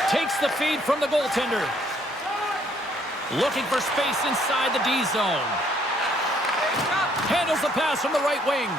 Takes the feed from the goaltender. Looking for space inside the D zone. Handles the pass from the right wing.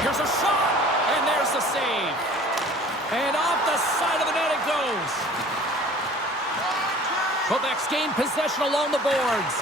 Here's a shot, and there's the save. And off the side of the net it goes. Quebec's gained possession along the boards.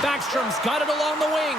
Backstrom's got it along the wing.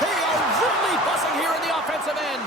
They are really buzzing here in the offensive end.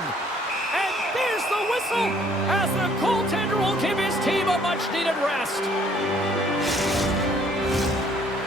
And there's the whistle as the goaltender will give his team a much-needed rest.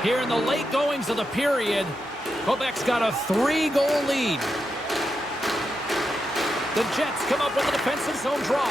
Here in the late goings of the period, Quebec's got a 3-goal lead. The Jets come up with a defensive zone draw.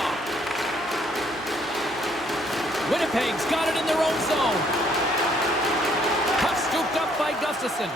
Winnipeg's got it in their own zone. Puck scooped up by Gustafsson.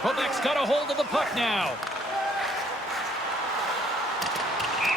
Quebec's got a hold of the puck now.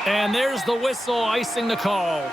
And there's the whistle icing the call.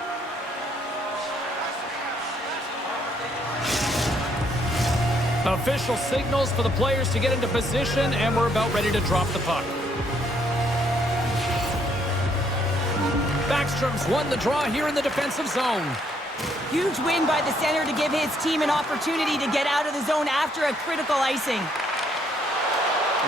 Official signals for the players to get into position, and we're about ready to drop the puck. Backstrom's won the draw here in the defensive zone. Huge win by the center to give his team an opportunity to get out of the zone after a critical icing.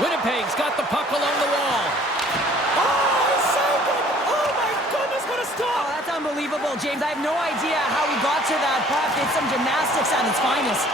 Winnipeg's got the puck along the wall. Oh, he saved it! Oh, my goodness, what a Oh, stop! that's unbelievable, James. I have no idea how he got to that puck. It's some gymnastics at its finest.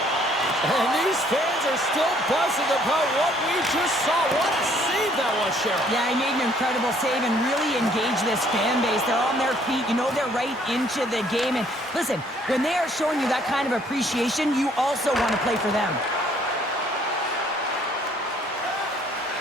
And these fans are still buzzing about what we just saw. What a save that was, Cheryl. Yeah, he made an incredible save and really engaged this fan base. They're on their feet. You know they're right into the game. And listen, when they are showing you that kind of appreciation, you also want to play for them.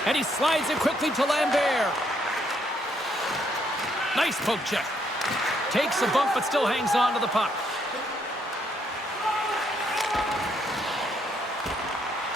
And he slides it quickly to Lambert. Nice poke check. Takes a bump, but still hangs on to the puck.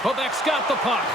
Quebec's got the puck.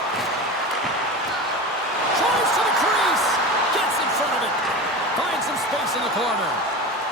Drives to the crease. Gets in front of it. Finds some space in the corner.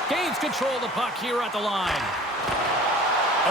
Gains control of the puck here at the line.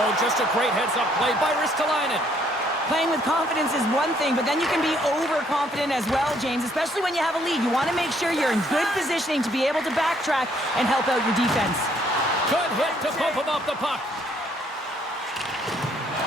Oh, just a great heads-up play by Ristolainen. Playing with confidence is one thing, but then you can be overconfident as well, James, especially when you have a lead. You want to make sure you're in good positioning to be able to backtrack and help out your defense. Good hit to bump him off the puck.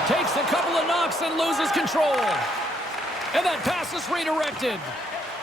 Takes a couple of knocks and loses control. And that pass is redirected.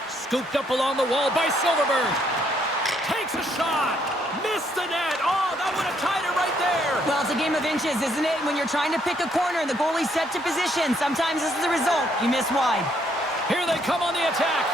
Scooped up along the wall by Silverberg. Takes a shot. Missed the net. Oh, that would have tied it right there. Well, it's a game of inches, isn't it? When you're trying to pick a corner and the goalie's set to position, sometimes this is the result. You miss wide. Here they come on the attack.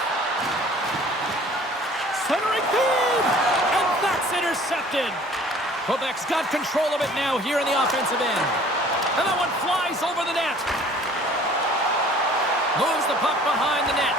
Centering feed. And that's intercepted. Quebec's got control of it now here in the offensive end. And that one flies over the net. Moves the puck behind the net.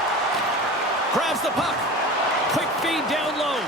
Grabs the puck. Quick feed down low.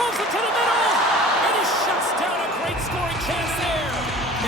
Moves it to the middle. And he shuts down a great scoring chance there.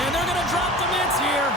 And they're going to drop the mitts here.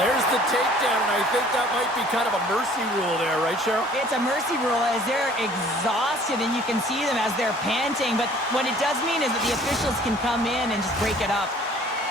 There's the takedown, and I think that might be kind of a mercy rule there, right, Cheryl? It's a mercy rule as they're exhausted, and you can see them as they're panting. But what it does mean is that the officials can come in and just break it up.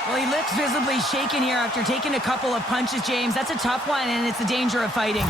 Well, he looks visibly shaken here after taking a couple of punches, James. That's a tough one, and it's the danger of fighting.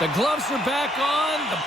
The gloves are back on.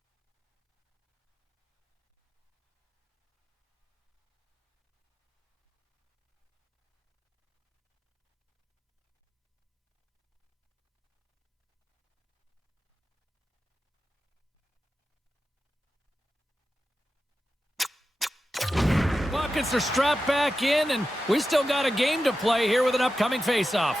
Buckets are strapped back in, and we still got a game to play here with an upcoming faceoff.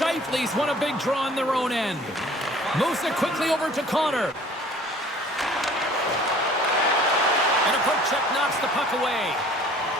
Scheifele's won a big draw on their own end. Moves it quickly over to Connor. And a poke check knocks the puck away.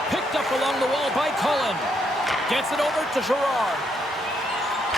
Picked up along the wall by Cullen. Gets it over to Girard.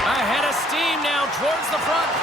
Ahead of steam now towards the front.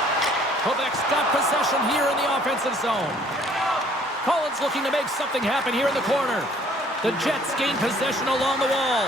Quebec's got possession here in the offensive zone. Cullen's looking to make something happen here in the corner. The Jets gain possession along the wall.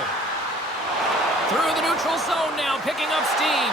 Through the neutral zone now, picking up steam.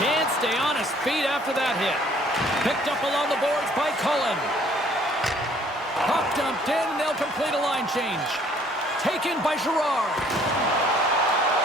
Can't stay on his feet after that hit. Picked up along the boards by Cullen. Puck dumped in, and they'll complete a line change. Taken by Girard.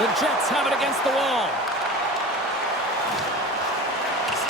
The Jets have it against the wall.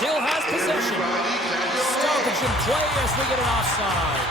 Still has possession. Stoppage in play as we get an offside.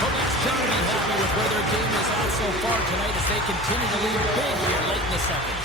Quebec's got to be happy with where their game is at so far tonight as they continue to lead big here late in the second.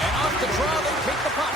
And off the draw, they take the puck.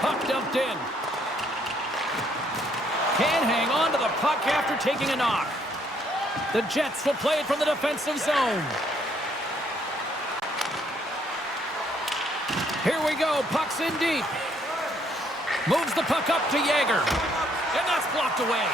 Puck dumped in. Can't hang on to the puck after taking a knock. The Jets will play it from the defensive zone. Here we go. Puck's in deep. Moves the puck up to Yager. And that's blocked away.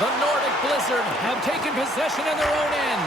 The Nordic Blizzard have taken possession in their own end.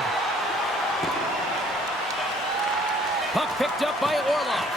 Puck picked up by Orlov.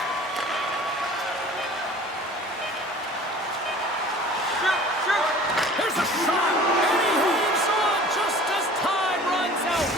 Here's a shot. And he hangs on just as time runs out.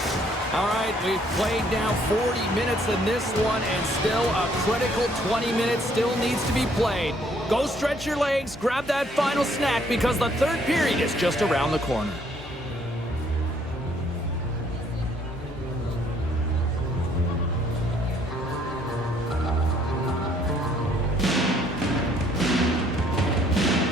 All right, we've played now 40 minutes in this one, and still a critical 20 minutes still needs to be played. Go stretch your legs, grab that final snack, because the third period is just around the corner.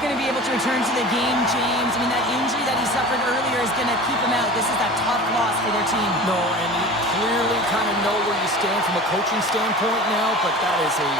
not going to be able to return to the game, James. I mean, that injury that he suffered earlier is going to keep him out. This is a tough loss for their team. No, and you clearly kind of know where you stand from a coaching standpoint now, but that is a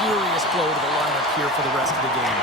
serious blow to the lineup here for the rest of the game.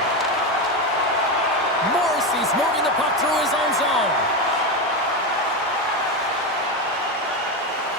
Morrissey's moving the puck through his own zone.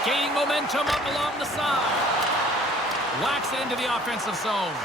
Gaining momentum up along the side. Whacks it into the offensive zone.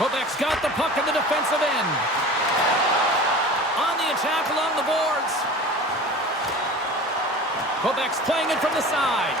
Quebec's got the puck in the defensive end. On the attack along the boards. Quebec's playing it from the side.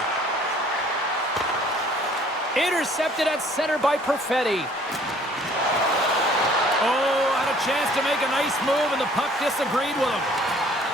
Intercepted at center by Perfetti. Oh, had a chance to make a nice move, and the puck disagreed with him.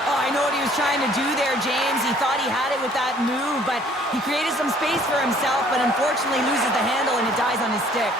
Oh, I know what he was trying to do there, James. He thought he had it with that move, but he created some space for himself, but unfortunately loses the handle, and it dies on his stick.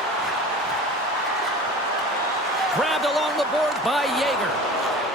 Grabbed along the board by Yeager.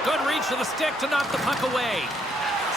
Good reach to the stick to knock the puck away.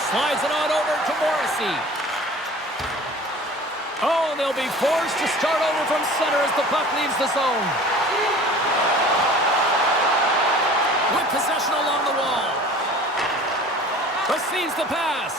Slides it on over to Morrissey. Oh, and they'll be forced to start over from center as the puck leaves the zone. With possession along the wall. Receives the pass.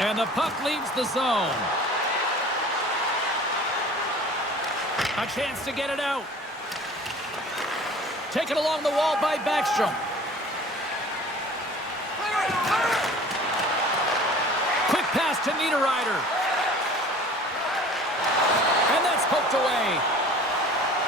And the puck leaves the zone. A chance to get it out. Taken along the wall by Backstrom. Quick pass to Niederreiter. And that's poked away.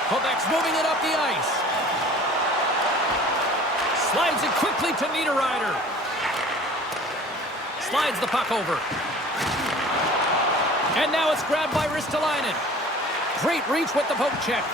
Quebec's moving it up the ice. Slides it quickly to Niederreiter. Slides the puck over. And now it's grabbed by Ristolainen. Great reach with the poke check.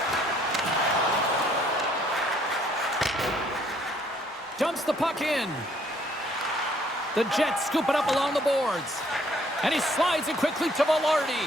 Dumps the puck in. The Jets scoop it up along the boards. And he slides it quickly to Velarde.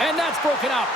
And that's broken up.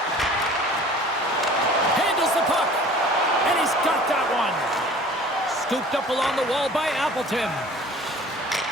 Handles the puck. And he's got that one. Scooped up along the wall by Appleton.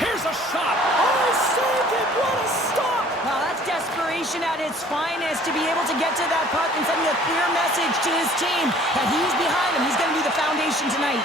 Here's a shot. Oh, saved it. What a stop. Well, that's desperation at its finest to be able to get to that puck and sending a clear message to his team that he's behind him. He's going to be the foundation tonight.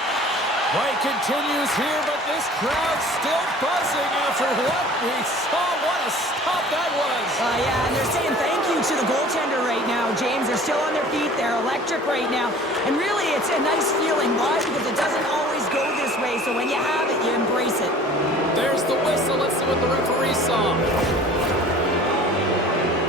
Play continues here, but this crowd's still buzzing after what we saw. What a stop that was. Yeah, and they're saying thank you to the goaltender right now, James. They're still on their feet. They're electric right now. And really, it's a nice feeling. Why? Because it doesn't always go this way. So when you have it, you embrace it. There's the whistle. Let's see what the referee saw.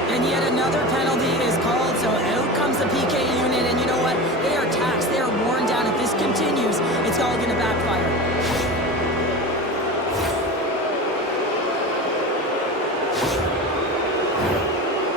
And yet another penalty is called, so out comes the PK unit, and you know what? They are taxed, they are worn down. If this continues, it's all going to backfire.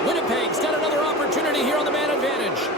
Winnipeg's got another opportunity here on the man advantage.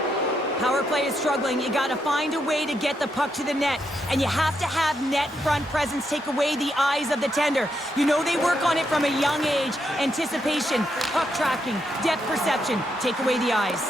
Power play is struggling. You got to find a way to get the puck to the net, and you have to have net front presence take away the eyes of the tender. You know they work on it from a young age. Anticipation, puck tracking, depth perception. Take away the eyes.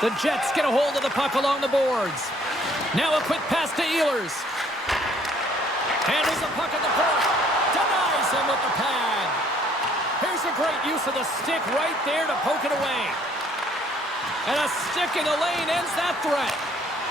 The Jets get a hold of the puck along the boards. Now a quick pass to Ehlers. Handles the puck at the point. Denies him with the pad. Here's a great use of the stick right there to poke it away. And a stick in the lane ends that threat.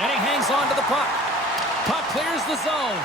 And he hangs on to the puck. Puck clears the zone.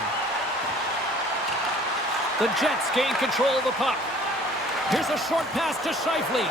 The Jets gain control of the puck. Here's a short pass to Scheifele.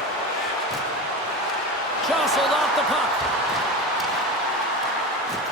Jostled off the puck.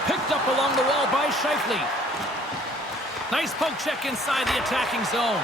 Picked up along the wall by Scheifele. Nice poke check inside the attacking zone.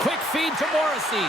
Quick feed to Morrissey.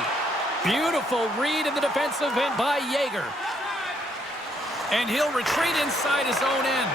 Beautiful read in the defensive end by Yeager. And he'll retreat inside his own end.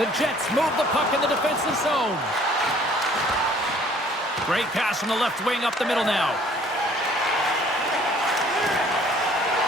The Jets move the puck in the defensive zone. Great pass from the left wing up the middle now.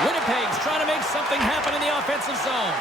Winnipeg's trying to make something happen in the offensive zone.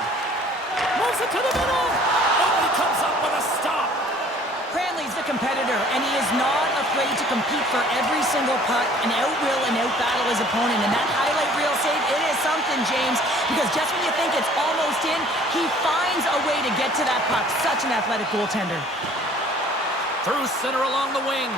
Moves it to the middle. Oh, he comes up with a stop. Cranley's the competitor, and he is not afraid to compete for every single puck and outwill and outbattle his opponent. And that highlight reel save, it is something, James, because just when you think it's almost in, he finds a way to get to that puck. Such an athletic goaltender. Through center along the wing.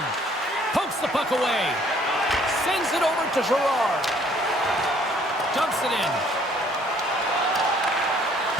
Pokes the puck away. Sends it over to Girard. Dumps it in.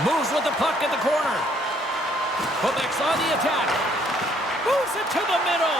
Moves with the puck at the corner. Quebec's on the attack. Moves it to the middle.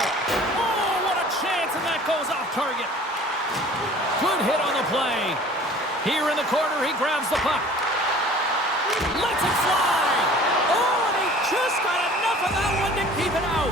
Oh, what a chance, and that goes off target. Good hit on the play. Here in the corner, he grabs the puck. Lets it fly. Oh, and he just got enough of that one to keep it out.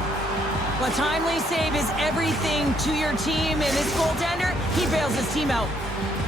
A timely save is everything to your team, and this goaltender, he bails his team out.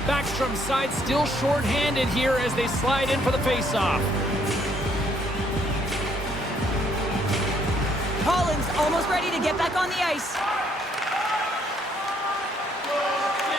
Backstrom's side still short-handed here as they slide in for the face-off. Holland's almost ready to get back on the ice.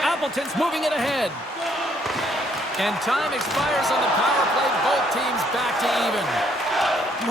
Appleton's moving it ahead. And time expires on the power play. Both teams back to even.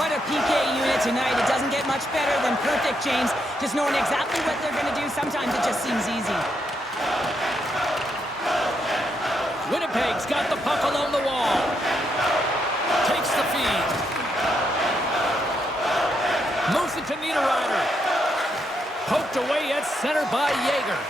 What a PK unit tonight. It doesn't get much better than perfect, James. Just knowing exactly what they're going to do, sometimes it just seems easy. Winnipeg's got the puck along the wall. Takes the feed. Moves it to Niederreiter. Poked away at center by Yeager.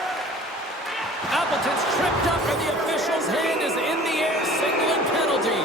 Appleton's tripped up and the official's hand is in the air, signaling penalty.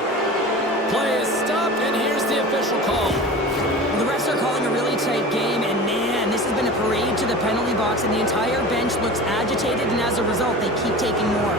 Play is stopped and here's the official call. Well, the refs are calling a really tight game, and man, this has been a parade to the penalty box, and the entire bench looks agitated, and as a result, they keep taking more.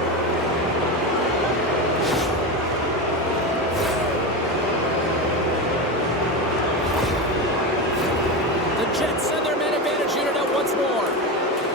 The Jets send their man advantage unit out once more.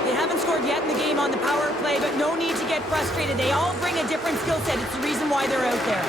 They haven't scored yet in the game on the power play, but no need to get frustrated. They all bring a different skill set. It's the reason why they're out there.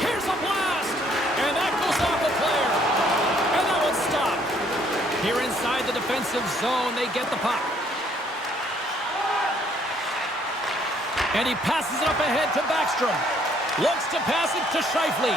Here's a blast! And that goes off a player. And that one's stopped. Here inside the defensive zone, they get the puck. And he passes it up ahead to Backstrom. Looks to pass it to Scheifele.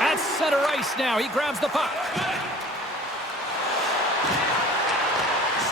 At center ice now, he grabs the puck.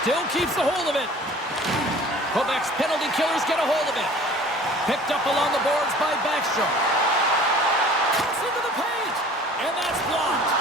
Still keeps a hold of it. Quebec's penalty killers get a hold of it. Picked up along the boards by Backstrom. Cuts into the paint. And that's blocked.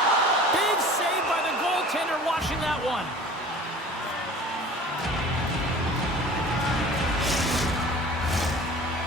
Big save by the goaltender watching that one.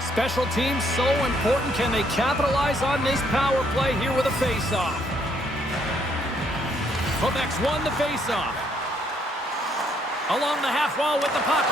Special teams so important. Can they capitalize on this power play here with a face-off? Quebec's won the face-off. Along the half wall with the puck.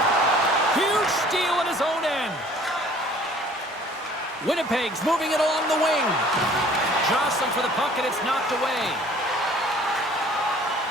Huge steal at his own end. Winnipeg's moving it along the wing. Jostling for the puck and it's knocked away.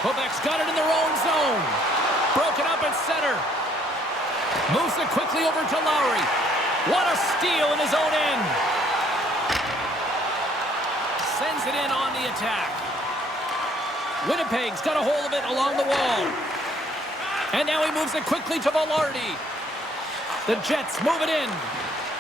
Quebec's got it in their own zone. Broken up at center. Moves it quickly over to Lowry. What a steal in his own end. Sends it in on the attack. Winnipeg's got a hold of it along the wall. And now he moves it quickly to Velarde. The Jets move it in.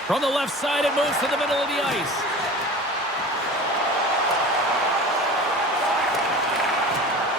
From the left side, it moves to the middle of the ice.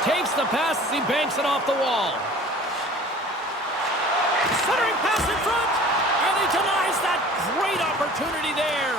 Takes the pass as he banks it off the wall. Centering pass in front. And he denies that great opportunity there.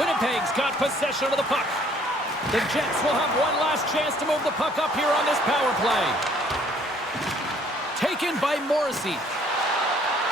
Winnipeg's got possession of the puck. The Jets will have one last chance to move the puck up here on this power play. Taken by Morrissey.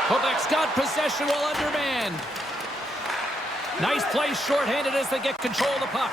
Quebec's got possession while undermanned. Nice play shorthanded as they get control of the puck.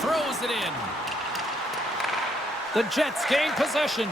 Throws it in. The Jets gain possession.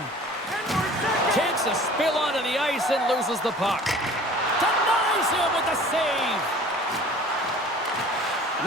Takes a spill onto the ice and loses the puck. Denies him with the save.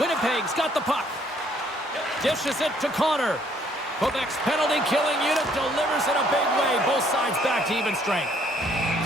Winnipeg's got the puck. Dishes it to Connor. Quebec's penalty-killing unit delivers in a big way. Both sides back to even strength.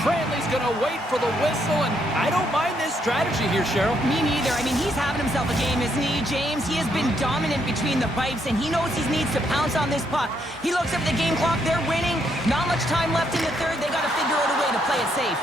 Cranley's going to wait for the whistle, and I don't mind this strategy here, Cheryl. Me neither. I mean, he's having himself a game, isn't he, James? He has been dominant between the pipes, and he knows he needs to pounce on this puck. He looks up at the game clock. They're winning. Not much time left in the third. They got to figure out a way to play it safe.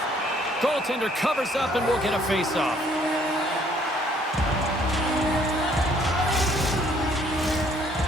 Goaltender covers up, and we'll get a face-off.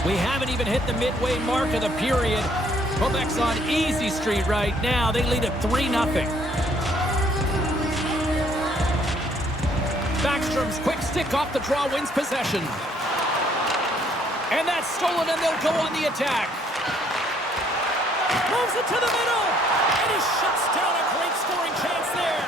We haven't even hit the midway mark of the period. Quebec's on easy street right now. They lead at 3-0. Backstrom's quick stick off the draw wins possession. And that's stolen, and they'll go on the attack. Moves it to the middle. And he shuts down a great scoring chance there.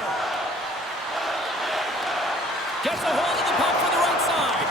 Gets a hold of the puck for the right side.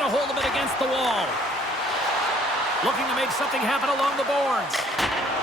got a hold of it against the wall. Looking to make something happen along the boards.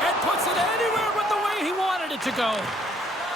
And puts it anywhere but the way he wanted it to go.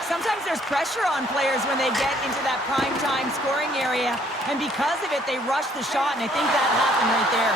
Sometimes there's pressure on players when they get into that prime time scoring area, and because of it, they rush the shot, and I think that happened right there.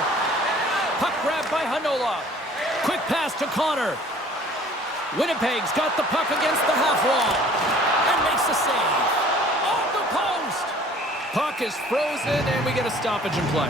Puck grabbed by Hanola. Quick pass to Connor. Winnipeg's got the puck against the half wall and makes the save. Off the post. Puck is frozen, and we get a stoppage in play.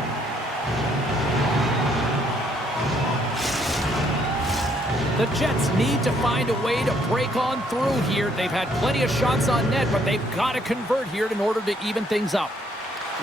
The Jets need to find a way to break on through here. They've had plenty of shots on net, but they've got to convert here in order to even things up.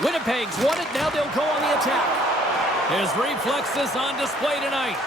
Winnipeg's won it. Now they'll go on the attack. His reflexes on display tonight.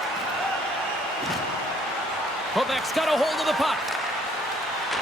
Quebec's got a hold of the puck.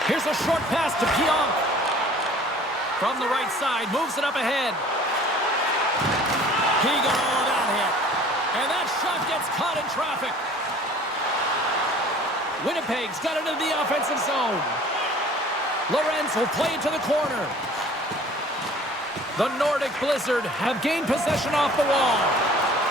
Here's a short pass to Pionk. From the right side, moves it up ahead. He got all of that hit. And that shot gets caught in traffic. Winnipeg's got it into the offensive zone. Lorenz will play it to the corner. The Nordic Blizzard have gained possession off the wall.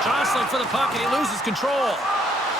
Jostling for the puck, and he loses control.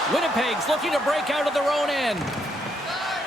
Winnipeg's looking to break out of their own end.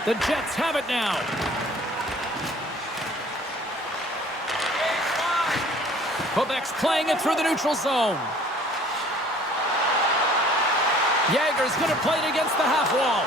The Jets have it now. Quebec's playing it through the neutral zone. Jaeger's going to play it against the half wall.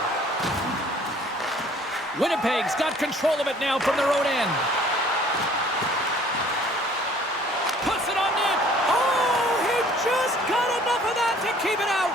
Winnipeg's got control of it now from their own end. Puts it on net. Oh, he just got enough of that to keep it out.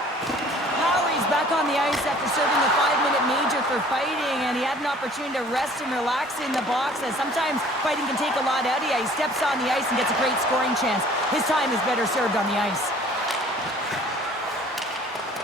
Lowry's back on the ice after serving the 5-minute major for fighting, and he had an opportunity to rest and relax in the box, as sometimes fighting can take a lot out of you. He steps on the ice and gets a great scoring chance. His time is better served on the ice.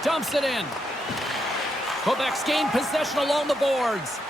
Dumps it in. Quebec's gained possession along the boards.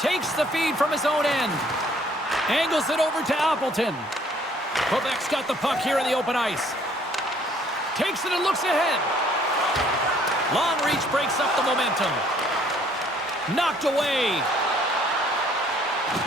Takes the feed from his own end. Angles it over to Appleton. Quebec's got the puck here in the open ice. Takes it and looks ahead. Long reach breaks up the momentum. Knocked away.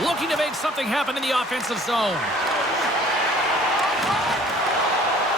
Looking to make something happen in the offensive zone.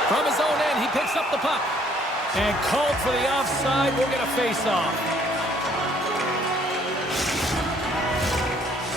From his own end, he picks up the puck. And called for the offside. We'll get a face-off.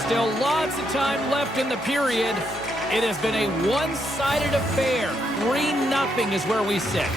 Still lots of time left in the period. It has been a one-sided affair. 3-0 is where we sit.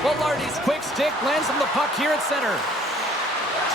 Velarde's quick stick lands him the puck here at center.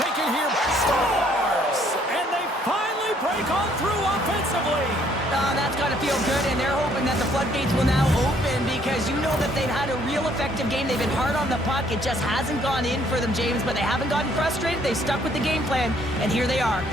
Taken here, scores! And they finally break on through offensively. That's got to feel good, and they're hoping that the floodgates will now open, because you know that they've had a real effective game. They've been hard on the puck. It just hasn't gone in for them, James, but they haven't gotten frustrated. They've stuck with the game plan, and here they are.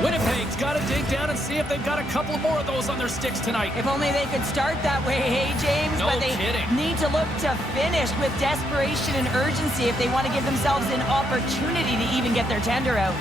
Winnipeg's got to dig down and see if they've got a couple more of those on their sticks tonight. If only they could start that way, hey, James? No but they kidding. need to look to finish with desperation and urgency if they want to give themselves an opportunity to even get their tender out.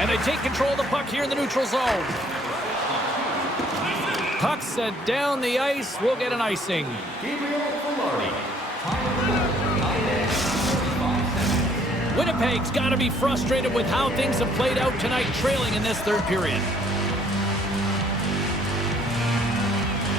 And they take control of the puck here in the neutral zone. Puck set down the ice. We'll get an icing. Winnipeg's got to be frustrated with how things have played out tonight, trailing in this third period.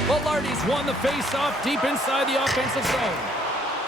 Velarde's won the face-off deep inside the offensive zone.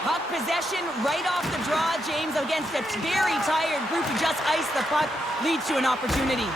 Puck possession right off the draw, James, against a very tired group who just iced the puck, leads to an opportunity.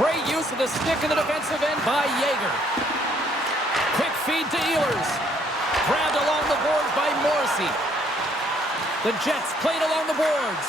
Great use of the stick in the defensive end by Jaeger. Quick feed to Ehlers. Grabbed along the boards by Morrissey. The Jets played along the boards.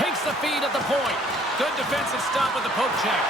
Takes the feed at the point. Good defensive stop with the poke check.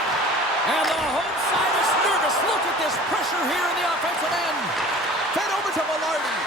And the home side is nervous. Look at this pressure here in the offensive end. Fed over to Velarde.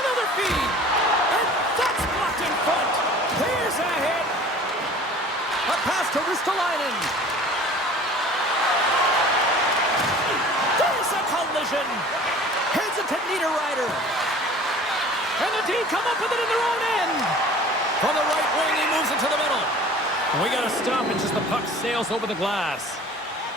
Another feed. And that's blocked in front. Here's a hit. A pass to Ristolainen. There's a collision. Heads it to Niederreiter. And the D come up with it in their own end. From the right wing, he moves it to the middle. We got to stop it as the puck sails over the glass.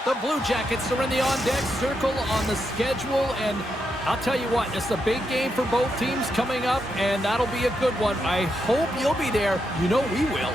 The Blue Jackets are in the on-deck circle on the schedule, and I'll tell you what, it's a big game for both teams coming up, and that'll be a good one. I hope you'll be there. You know we will.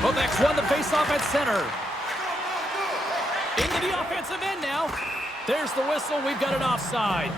Quebec's won the faceoff at center. Into the offensive end now. There's the whistle. We've got an offside.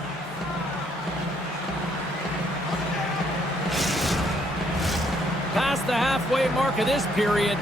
Past the halfway mark of this period,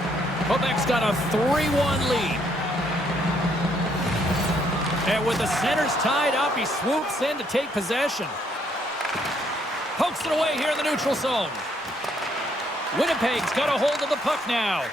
Quebec's got a 3-1 lead. And with the centers tied up, he swoops in to take possession. Pokes it away here in the neutral zone. Winnipeg's got a hold of the puck now.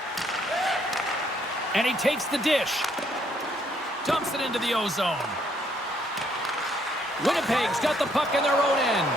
And he takes the dish. Dumps it into the O-zone. Winnipeg's got the puck in their own end.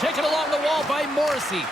Taken along the wall by Morrissey.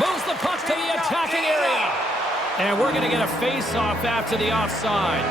Moves the puck to the attacking area. And we're going to get a face-off after the offside.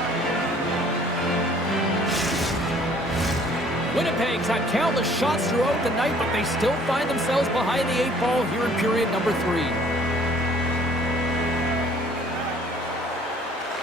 Winnipeg's had countless shots throughout the night, but they still find themselves behind the 8 ball here in period number 3.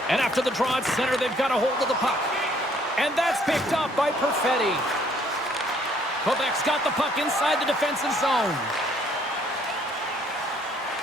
And after the draw at center, they've got a hold of the puck. And that's picked up by Perfetti. Quebec's got the puck inside the defensive zone.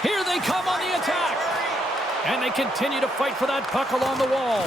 Here they come on the attack. And they continue to fight for that puck along the wall.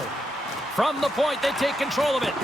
From the point, they take control of it.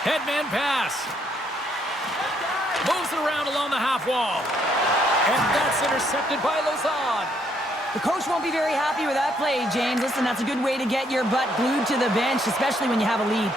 Headman pass. Moves it around along the half wall. And that's intercepted by Lauzon. The coach won't be very happy with that play, James. Listen, that's a good way to get your butt glued to the bench, especially when you have a lead.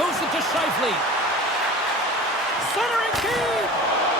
Moves it to Scheifele. Centering key.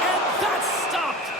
And that's stopped.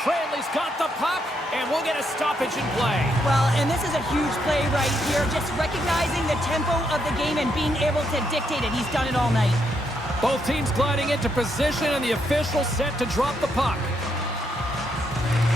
Cranley's got the puck, and we'll get a stoppage in play. Well, and this is a huge play right here. Just recognizing the tempo of the game and being able to dictate it. He's done it all night. Both teams gliding into position, and the official set to drop the puck.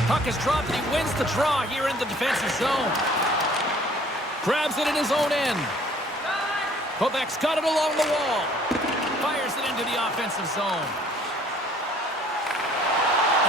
Puck is dropped, and he wins the draw here in the defensive zone. Grabs it in his own end. Quebec's got it along the wall. Fires it into the offensive zone.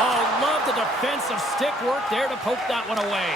Oh, love the defensive stick work there to poke that one away.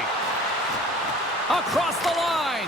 Across the line.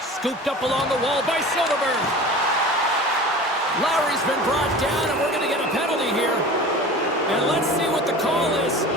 Scooped up along the wall by Silverberg. Lowry's been brought down, and we're going to get a penalty here. And let's see what the call is.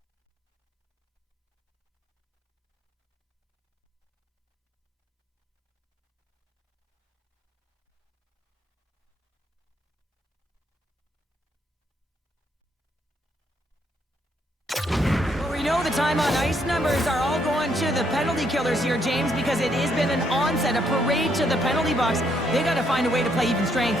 We know the time on ice numbers are all going to the penalty killers here, James, because it has been an onset, a parade to the penalty box. They got to find a way to play even strength.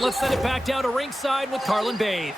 Let's send it back down to ringside with Carlin Bathe.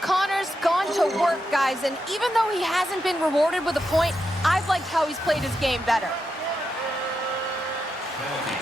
Connor's gone to work, guys, and even though he hasn't been rewarded with a point, I've liked how he's played his game better.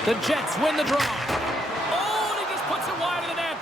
The Jets win the draw. Oh, and he just puts it wide of the net.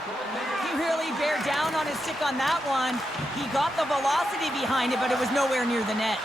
He really bared down on his stick on that one. He got the velocity behind it, but it was nowhere near the net.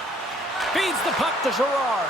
Feeds the puck to Girard.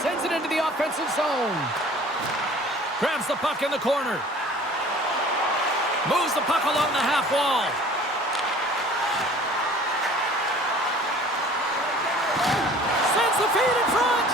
Sends it into the offensive zone. Grabs the puck in the corner. Moves the puck along the half wall. Sends the feed in front.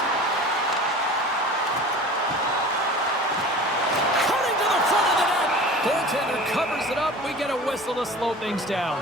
Cutting to the front of the net. Goaltender covers it up. We get a whistle to slow things down.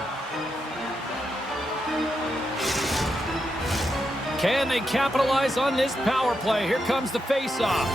Can they capitalize on this power play? Here comes the face-off.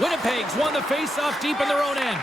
Winnipeg's won the face-off deep in their own end.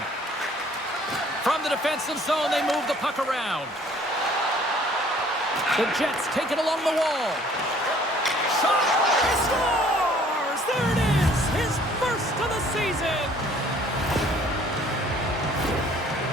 From the defensive zone, they move the puck around. The Jets take it along the wall. Shot! He scores! There it is! His first of the season!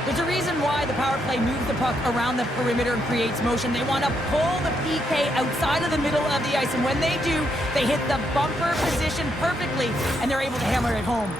There's a reason why the power play moves the puck around the perimeter and creates motion. They want to pull the PK outside of the middle of the ice, and when they do, they hit the bumper position perfectly, and they're able to hammer it home.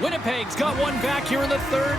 Winnipeg's got one back here in the third,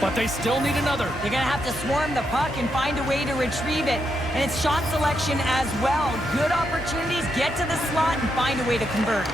but they still need another. They're going to have to swarm the puck and find a way to retrieve it, and it's shot selection as well. Good opportunities, get to the slot, and find a way to convert.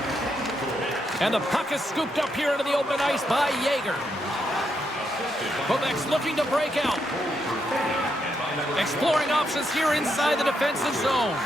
And the puck is scooped up here into the open ice by Yeager. Quebec's looking to break out. Exploring options here inside the defensive zone.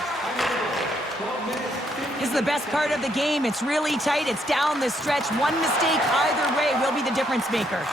This is the best part of the game. It's really tight. It's down the stretch. One mistake either way will be the difference maker.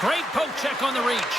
Great poke check on the reach.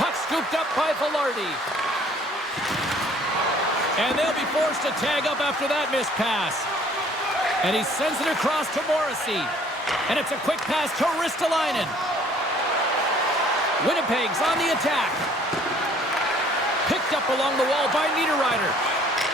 Puck scooped up by Velarde. And they'll be forced to tag up after that missed pass. And he sends it across to Morrissey. And it's a quick pass to Ristolainen. Winnipeg's on the attack. Picked up along the wall by Niederreiter.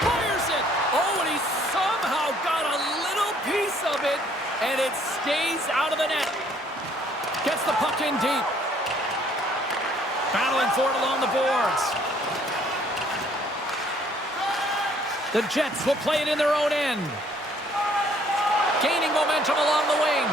Fires it. Oh, and he somehow got a little piece of it. And it stays out of the net. Gets the puck in deep. Battling for it along the boards. The Jets will play it in their own end. Gaining momentum along the wing.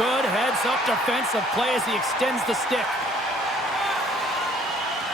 Good heads-up defensive play as he extends the stick.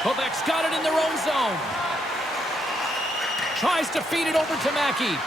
Quebec's got it in their own zone. Tries to feed it over to Mackey.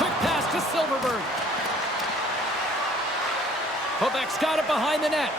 Quick pass to Silverberg. Quebec's got it behind the net.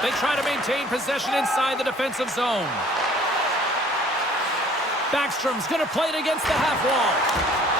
They try to maintain possession inside the defensive zone. Backstrom's going to play it against the half wall.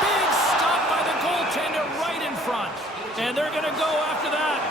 Big stop by the goaltender right in front. And they're going to go after that.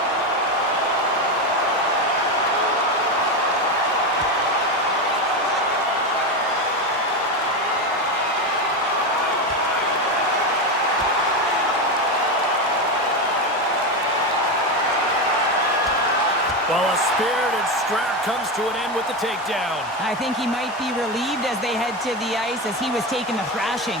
Well, a spirited scrap comes to an end with the takedown. I think he might be relieved as they head to the ice as he was taking a thrashing.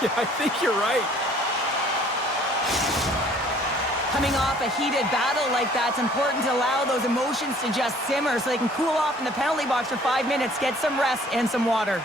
Yeah, I think you're right. Coming off a heated battle like that, it's important to allow those emotions to just simmer so they can cool off in the penalty box for 5 minutes, get some rest and some water.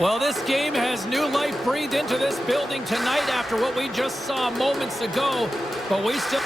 Well, this game has new life breathed into this building tonight after what we just saw moments ago, but we still...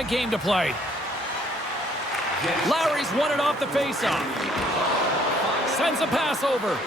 got a game to play. Lowry's won it off the faceoff. Sends a pass over.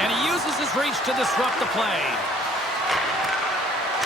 And he uses his reach to disrupt the play.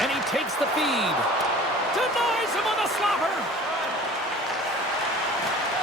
And he takes the feed. Denies him on the slapper.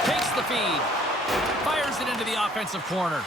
Takes the feed. Fires it into the offensive corner.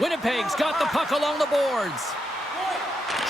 Winnipeg's got the puck along the boards.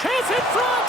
Chance in front.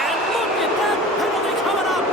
And look at that penalty coming up.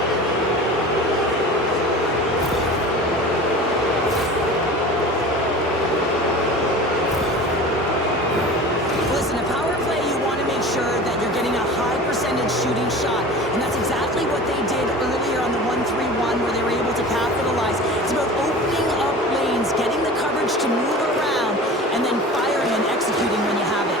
Listen, a power play, you want to make sure that you're getting a high percentage shooting shot. And that's exactly what they did earlier on the 1-3-1 where they were able to capitalize. It's about opening up lanes, getting the coverage to move around, and then firing and executing when you have it.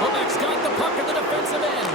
Quebec's got the puck in the defensive end.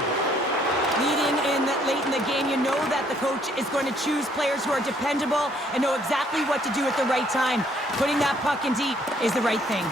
Leading in late in the game, you know that the coach is going to choose players who are dependable and know exactly what to do at the right time. Putting that puck in deep is the right thing.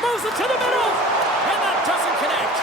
Moves it to the middle. And that doesn't connect.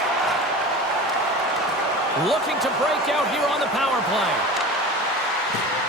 Looking to break out here on the power play.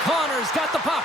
Connor's got the puck.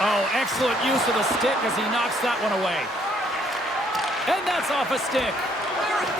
Oh, excellent use of the stick as he knocks that one away. And that's off a stick.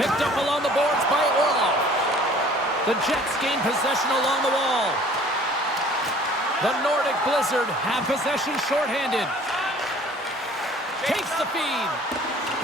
Picked up along the boards by Orlov. The Jets gain possession along the wall. The Nordic Blizzard have possession shorthanded. Takes the feed.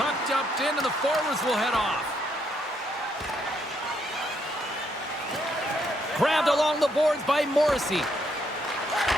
Puck dumped in and the forwards will head off. Grabbed along the boards by Morrissey.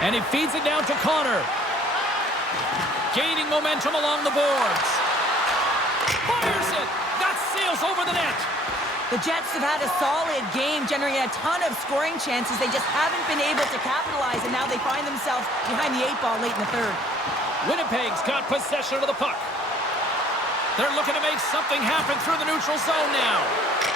And he feeds it down to Connor. Gaining momentum along the boards. Fires it. That sails over the net. The Jets have had a solid game, generating a ton of scoring chances. They just haven't been able to capitalize, and now they find themselves behind the 8 ball late in the third. Winnipeg's got possession of the puck. They're looking to make something happen through the neutral zone now.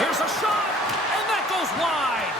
Here's a shot, and that goes wide.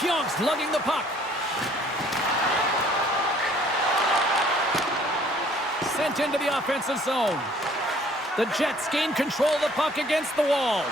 Pionk's lugging the puck. Sent into the offensive zone. The Jets gain control of the puck against the wall.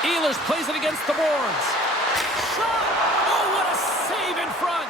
Ehlers plays it against the boards. Shot! Oh, what a save in front!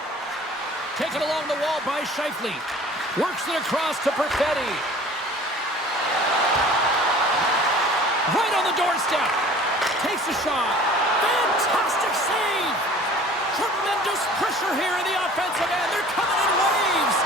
Taken along the wall by Scheifele. Works it across to Perfetti. Right on the doorstep. Takes a shot. Fantastic save! Tremendous pressure here in the offensive end. They're coming in waves.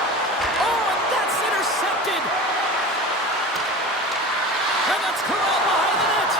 Oh, and that's intercepted. And that's corralled behind the net.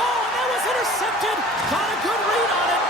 Oh, and that was intercepted. Got a good read on it.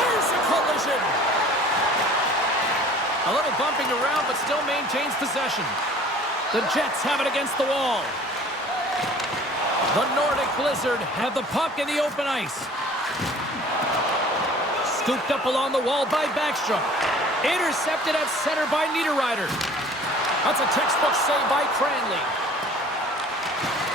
There's a collision. A little bumping around, but still maintains possession. The Jets have it against the wall. The Nordic Blizzard have the puck in the open ice. Scooped up along the wall by Backstrom. Intercepted at center by Niederreiter. That's a textbook save by Cranley.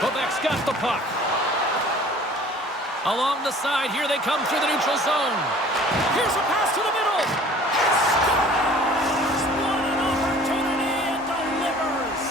Quebec's got the puck. Along the side, here they come through the neutral zone. Here's a pass to the middle. He scores! What an opportunity, and delivers!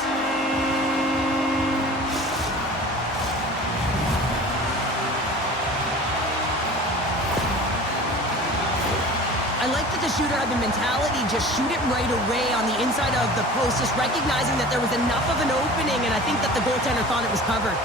I like that the shooter had the mentality, just shoot it right away on the inside of the post, just recognizing that there was enough of an opening, and I think that the goaltender thought it was covered.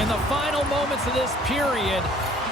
In the final moments of this period,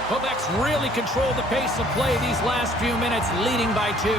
Quebec's really controlled the pace of play these last few minutes, leading by 2.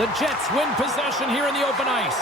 The Jets win possession here in the open ice.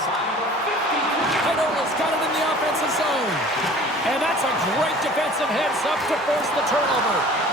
Heidola's got it in the offensive zone. And that's a great defensive heads-up to force the turnover.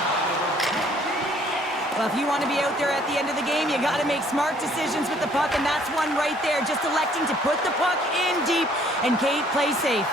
Well, if you want to be out there at the end of the game, you got to make smart decisions with the puck, and that's one right there, just electing to put the puck in deep and play safe.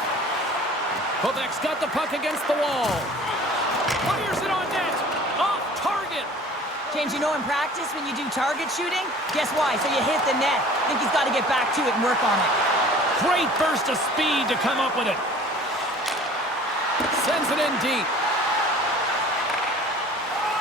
Quebec's got the puck against the wall. Fires it on net. Off target. James, you know in practice when you do target shooting, guess why? So you hit the net. I think he's got to get back to it and work on it. Great burst of speed to come up with it. Sends it in deep.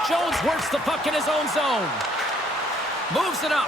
Jones works the puck in his own zone. Moves it up.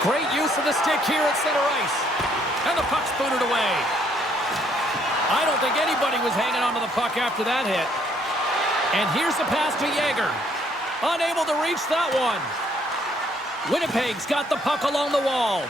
Great use of the stick here at center ice. And the puck's booted away. I don't think anybody was hanging onto the puck after that hit. And here's the pass to Yager. Unable to reach that one. Winnipeg's got the puck along the wall.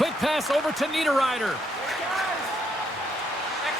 Quick pass over to Niederreiter.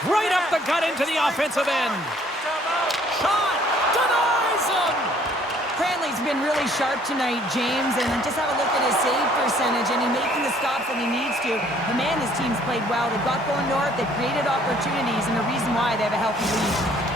Right up the gut into the offensive end. Shot! Denies him! Cranley's been really sharp tonight, James, and just have a look at his save percentage, and he's making the stops that he needs to. The man, his team's played well. They've got going north, they've created opportunities, and the reason why they have a healthy lead.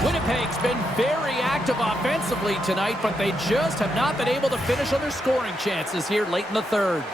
Winnipeg's been very active offensively tonight, but they just have not been able to finish on their scoring chances here late in the third.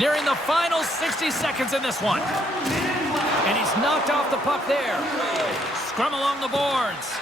Nearing the final 60 seconds in this one. And he's knocked off the puck there. Scrum along the boards.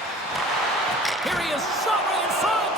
Here he is, shot right in front.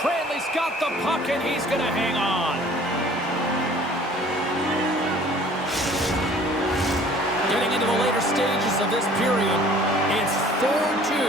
Cranley's got the puck, and he's going to hang on. Getting into the later stages of this period, it's 4-2.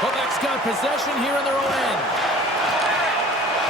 Quebec's got possession here in their own end.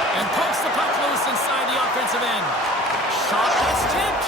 And pokes the puck loose inside the offensive end. Shot that's tipped.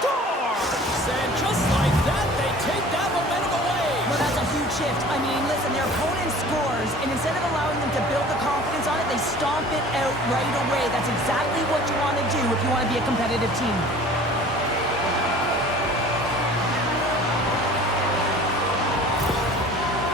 Scores! And just like that, they take that momentum away. Well, that's a huge shift. I mean, listen, their opponent scores, and instead of allowing them to build the confidence on it, they stomp it out right away. That's exactly what you want to do if you want to be a competitive team.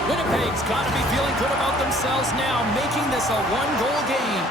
Winnipeg's got to be feeling good about themselves now, making this a one-goal game.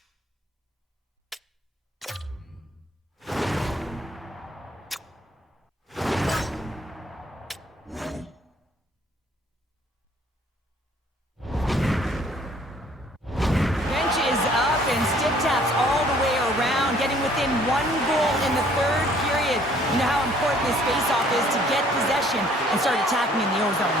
And start attacking in the O-zone.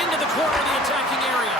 Into the corner of the attacking area.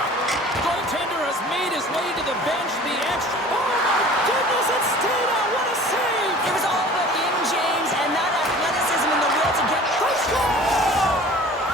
Goaltender has made his way to the bench. The extra. Oh my goodness, it's stayed out. What a save! It was all but in, James, and that athleticism and the will to get. They score!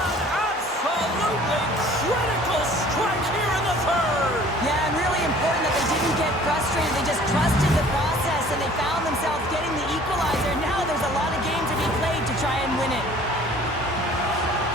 An absolutely critical strike here in the third. Yeah, and really important that they didn't get frustrated. They just trusted the process, and they found themselves getting the equalizer. Now there's a lot of games to be played to try and win it.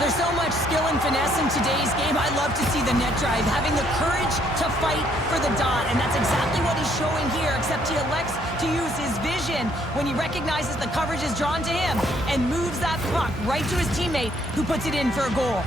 There's so much skill and finesse in today's game. I love to see the net drive, having the courage to fight for the dot, and that's exactly what he's showing here, except he elects to use his vision when he recognizes the coverage is drawn to him and moves that puck right to his teammate, who puts it in for a goal.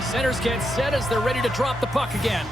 Centers get set as they're ready to drop the puck again.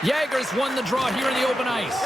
Yager's won the draw here in the open ice.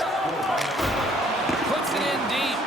Puts it in deep.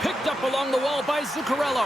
Picked up along the wall by Zuccarello.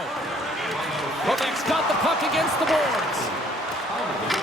Quebec's got the puck against the boards.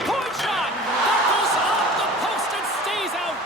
Point shot! That goes off the post and stays out.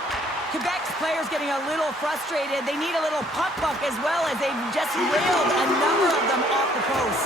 Quebec's players getting a little frustrated. They need a little puck as well, as they've just railed a number of them off the post.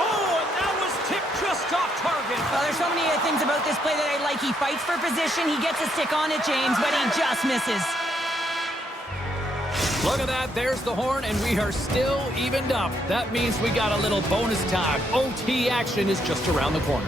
Oh, and that was tipped just off target. Well, there's so many things about this play that I like. He fights for position. He gets a stick on it, James, but he just misses. Look at that. There's the horn, and we are still evened up. That means we got a little bonus time. OT action is just around the corner.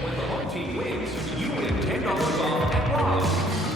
When the home team wins, you win $10 off at Rob's.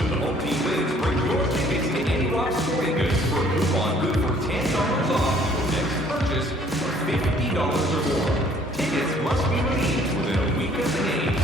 The home team wins, bring your tickets to any Rob's Sporting Goods for a coupon good for $10 off your next purchase of $50 or more. Tickets must be redeemed within a week of the game.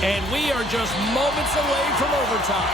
And we are just moments away from overtime.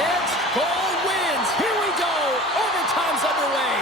Next goal wins. Here we go. Overtime's underway.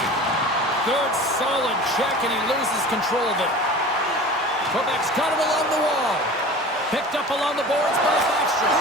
Good, solid check, and he loses control of it. Quebec's got him along the wall. Picked up along the boards by Backstrom.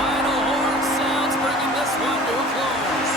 Final horn sounds, bringing this one to a close.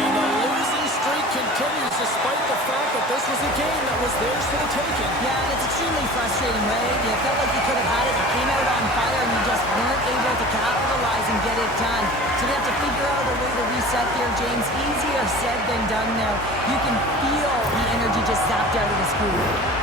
And the losing streak continues despite the fact that this was a game that was theirs for the taking. Yeah, and it's extremely frustrating, Ray. You felt like you could have had it. You came out on fire, and you just weren't able to capitalize and get it done. So they have to figure out a way to reset here, James. Easier said than done now. You can feel the energy just zapped out of this group.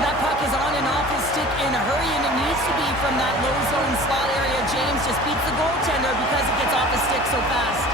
That puck is on and off his stick in a hurry, and it needs to be from that low zone slot area. James just beats the goaltender because it gets off his stick so fast.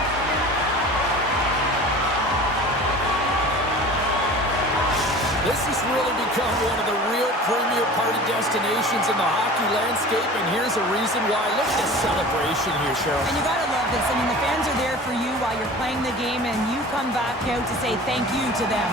This has really become one of the real premier party destinations in the hockey landscape, and here's a reason why. Look at this celebration here, Cheryl. And you gotta love this. I mean, the fans are there for you while you're playing the game, and you come back out to say thank you to them.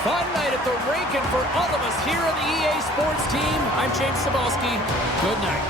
Fun night at the rink, and for all of us here on the EA Sports team, I'm James S.O.A.C.J.V. Good night.